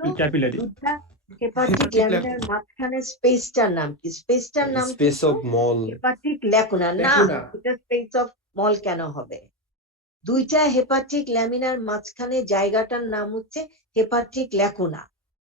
দুটা হেপাটিক ল্যামিনার মাঝখানে স্পেসটার নাম কি? স্পেসটার নাম space of mall. Hepatic lacuna না, এটা স্পেস অফ মল কেন হবে? দুইটা হেপাটিক ল্যামিনার মাঝখানে জায়গাটার নাম হচ্ছে হেপাটিক ল্যাকুনা।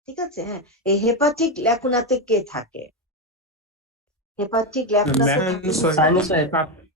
ঠিক আছে? হ্যাঁ, এই হেপাটিক ল্যাকুনাতে কে থাকে? হেপাটিক ল্যাকুনাতে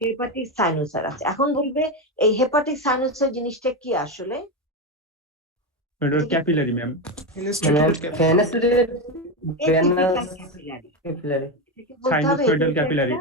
হেপাটিক সাইনোসয়েড আছে। এখন বলবে এই হেপাটিক সাইনোসয়েড জিনিসটা কি আসলে? Capillary ma'am. Sinusoidal capillary.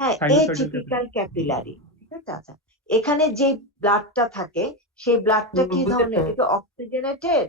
হ্যাঁ, এটিপিক্যাল ক্যাপিলারি। ঠিক আছে? আচ্ছা, এখানে যে ব্লাডটা থাকে সেই ব্লাডটা কি ধরনের? এটা অক্সিজেনেটেড,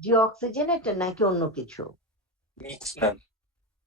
ডিঅক্সিজেনেটেড নাকি অন্য কিছু?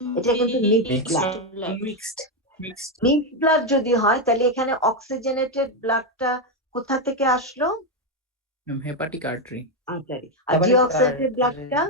এটা কিন্তু মিক্সড ব্লাড যদি হয়, তাহলে এখানে অক্সিজেনেটেড ব্লাডটা কোথা থেকে আসলো? Hepatic artery. আর ডিঅক্সিজেনেটেড ব্লাডটা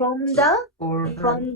from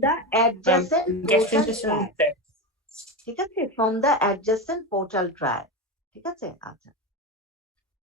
the adjacent portal tract. ঠিক আছে? from the adjacent portal tract. ঠিক আছে? আচ্ছা,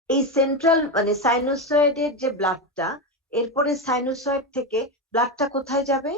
এই সেন্ট্রাল মানে সাইনোসয়েডের যে ব্লাডটা, এরপরে সাইনোসয়েড থেকে ব্লাডটা কোথায় যাবে?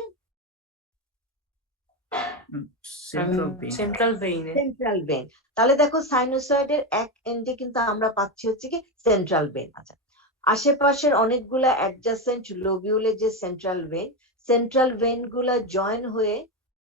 সেন্ট্রাল ভেইনে। Central vein. তাহলে দেখো, সাইনোসয়েডের এক এন্ডে কিন্তু আমরা পাচ্ছি হচ্ছে কি সেন্ট্রাল ভেইন। আচ্ছা, আশেপাশের অনেকগুলা অ্যাডজাসেন্ট লোবিউলে যে সেন্ট্রাল ভেইন গুলা জয়েন হয়ে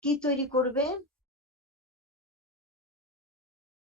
কি তৈরি করবে?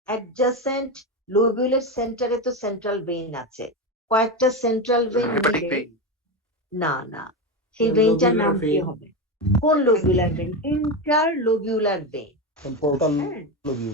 অ্যাডজাসেন্ট লোবিউলের সেন্টারে তো সেন্ট্রাল ভেইন আছে, কয়েকটা সেন্ট্রাল ভেইন মিলে। না না, সেই ভেইনটার নাম কি হবে? কোন লোবিউলার ভেইন? Interlobular vein.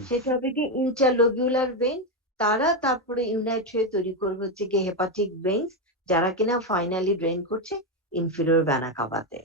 সেটা হবে কি ইন্টারলোবিউলার ভেইন। তারা তারপরে ইউনাইট হয়ে তৈরি করবে হচ্ছে কি হেপাটিক ভেইনস, যারা কিনা ফাইনালি ড্রেন করছে ইনফিরিয়র ভেনা কাভাতে।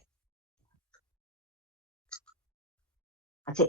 আচ্ছা,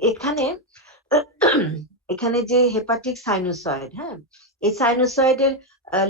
এখানে যে হেপাটিক সাইনোসয়েড, হ্যাঁ, এই সাইনোসয়েডের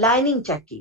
লাইনিংটা কি?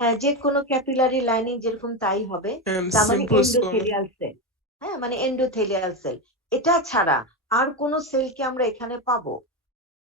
হ্যাঁ, যে কোনো ক্যাপিলারি লাইনিং যেরকম তাই হবে। তার মানে এন্ডোথেলিয়াল সেল। হ্যাঁ, মানে এন্ডোথেলিয়াল সেল। এটা ছাড়া আর কোন সেল কি আমরা এখানে পাবো?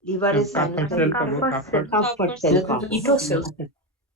লিভারের সাইনোসয়েড কাফার সেল।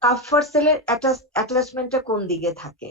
কাফার সেলের অ্যাটাচমেন্টটা কোন দিকে থাকে?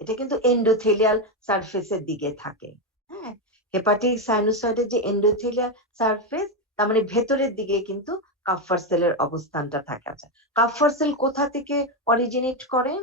এটা কিন্তু এন্ডোথেলিয়াল সারফেসের দিকে থাকে। হ্যাঁ, হেপাটিক সাইনোসয়েডের যে এন্ডোথেলিয়াল সারফেস, তার মানে ভেতরের দিকে কিন্তু কাফার সেলের অবস্থানটা থাকে। আচ্ছা, কাফার সেল কোথা থেকে অরিজিনেট করে?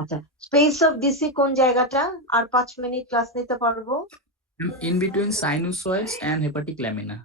আচ্ছা, স্পেস অফ ডিসি কোন জায়গাটা? আর 5 মিনিট ক্লাস নিতে পারবো। In between sinusoids and hepatic lamina.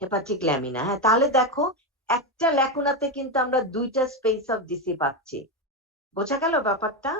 Hepatic lamina, হ্যাঁ। তাহলে দেখো একটা ল্যাকুনাতে কিন্তু আমরা দুইটা স্পেস অফ ডিসি পাচ্ছি। বোঝা গেল ব্যাপারটা?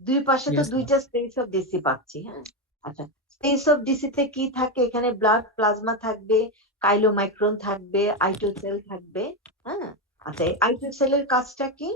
দুই পাশে তো Yes, ma'am. দুইটা স্পেস অফ ডিসি পাচ্ছি, হ্যাঁ। আচ্ছা, স্পেস অফ ডিসিতে কি থাকে? এখানে ব্লাড প্লাজমা থাকবে, কাইলোমাইক্রন থাকবে, আইটোসেল থাকবে, হ্যাঁ। আচ্ছা, এই আইটোসেলের কাজটা কি?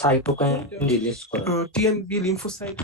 সাইটোকাইন রিলিজ করে। TMB lymphocyte.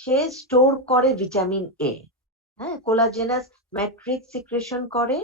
সে স্টোর করে ভিটামিন এ, হ্যাঁ। কোলাজেনাস ম্যাট্রিক্স সিক্রেশন করে,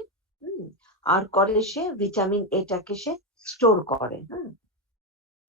আর করে সে ভিটামিন এটাকে সে স্টোর করে, হ্যাঁ।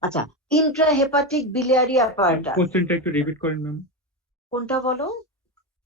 আচ্ছা, ইন্ট্রাহেপাটিক biliary apparatus কোশ্চেনটা একটু রিপিট করেন ম্যাম। কোনটা বলো?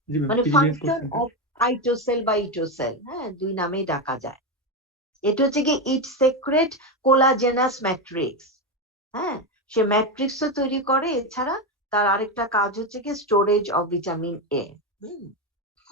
জি ম্যাম, মানে প্রিভিয়াস ফাংশন কোশ্চেনটা। অফ আইটোসেল বা ইটোসেল, হ্যাঁ, দুই নামেই ডাকা যায়। এটা হচ্ছে কি ইট সেক্রেট কোলাজেনাস ম্যাট্রিক্স, হ্যাঁ। সে ম্যাট্রিক্সও তৈরি করে, এছাড়া তার আরেকটা কাজ হচ্ছে কি স্টোরেজ অফ ভিটামিন এ।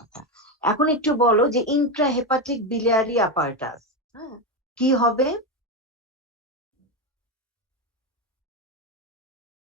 আচ্ছা, এখন একটু বলো যে ইন্ট্রাহেপাটিক biliary apparatus, হ্যাঁ, কি হবে?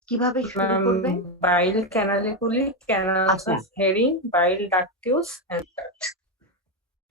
কিভাবে শুরু করবে? Bile canaliculi, canals আচ্ছা, of Henry, bile ductus, and duct.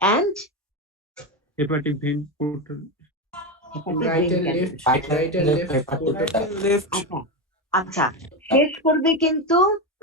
and hepatic vein portal. Right and left, right and left Right and left. আচ্ছা আচ্ছা, শেষ করবে কিন্তু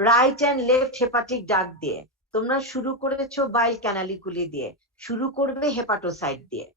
right and left hepatic duct দিয়ে। তোমরা শুরু করেছো বাইল ক্যানালিকুলি দিয়ে, শুরু করবে হেপাটোসাইট দিয়ে,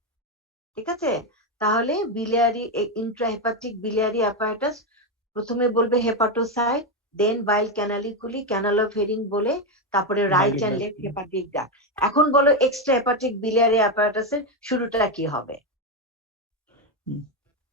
ঠিক আছে? তাহলে biliary ইন্ট্রাহেপাটিক biliary apparatus প্রথমে বলবে hepatocyte, then bile canaliculi, canal of Hering বলে, তারপরে right and left hepatic duct. এখন বলো এক্সট্রা হেপাটিক biliary apparatus এর শুরুটা কি হবে?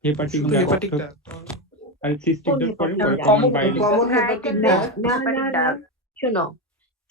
হেপাটিক শুধু ডাক্ট hepatic duct. আর সিস্টিক কোন ডাক্ট পরে hepatic duct? Common bile. Common Right hepatic and না left না hepatic না, duct. শোনো,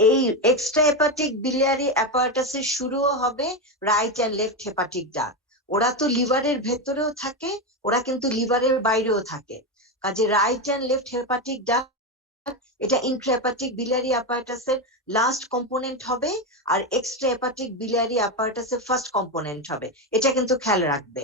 এই এক্সট্রা হেপাটিক biliary apparatus এর শুরুও হবে right and left hepatic duct. ওরা তো লিভারের ভেতরেও থাকে, ওরা কিন্তু লিভারের বাইরেও থাকে। কাজে right and left hepatic duct এটা ইন্ট্রাহেপাটিক biliary apparatus এর লাস্ট কম্পোনেন্ট হবে, আর এক্সট্রা হেপাটিক biliary apparatus এর ফার্স্ট কম্পোনেন্ট হবে। এটা কিন্তু খেয়াল রাখবে,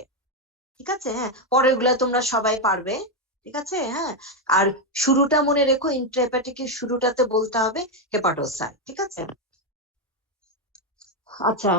ঠিক আছে? হ্যাঁ, পরেরগুলা তোমরা সবাই পারবে, ঠিক আছে? হ্যাঁ, আর শুরুটা মনে রেখো, ইন্ট্রাহেপাটিকের শুরুটাতে বলতে হবে হেপাটোসাইট, ঠিক আছে? আচ্ছা,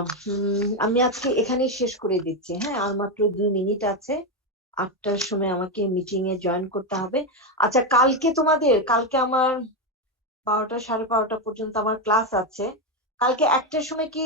আমি আজকে এখানেই শেষ করে দিচ্ছি, হ্যাঁ। আর মাত্র 2 মিনিট আছে, 8টার সময় আমাকে মিটিং এ জয়েন করতে হবে। আচ্ছা, কালকে আমার 12টা 12:30 পর্যন্ত আমার ক্লাস আছে। কালকে 1টার সময় কি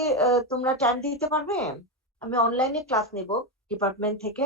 তোমরা টাইম দিতে পারবে? আমি অনলাইনে ক্লাস নেব ডিপার্টমেন্ট থেকে।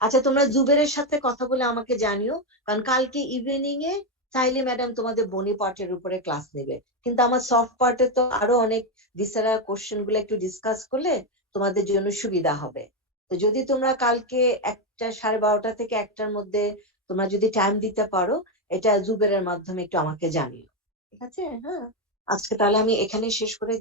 আচ্ছা, তোমরা জুবেরের সাথে কথা বলে আমাকে জানিও, কারণ কালকে ইভিনিং এ সাইলি ম্যাডাম তোমাদের বনি পার্টের উপরে ক্লাস নেবে, কিন্তু আমার সফট পার্টে তো আরো অনেক ভিসেরাল কোশ্চেন গুলো একটু ডিসকাস করলে তোমাদের জন্য সুবিধা হবে। তো যদি তোমরা কালকে 1টা 12:30 থেকে 1টার মধ্যে তোমরা যদি টাইম দিতে পারো, এটা জুবেরের মাধ্যমে একটু আমাকে জানিও, ঠিক আছে? হ্যাঁ, আজকে তাহলে আমি এখানে শেষ করে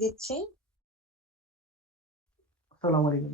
দিচ্ছি। আসসালামু আলাইকুম।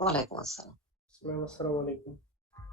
ওয়ালাইকুম আসসালাম। আসসালামু আলাইকুম।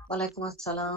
ওয়ালাইকুম আসসালাম।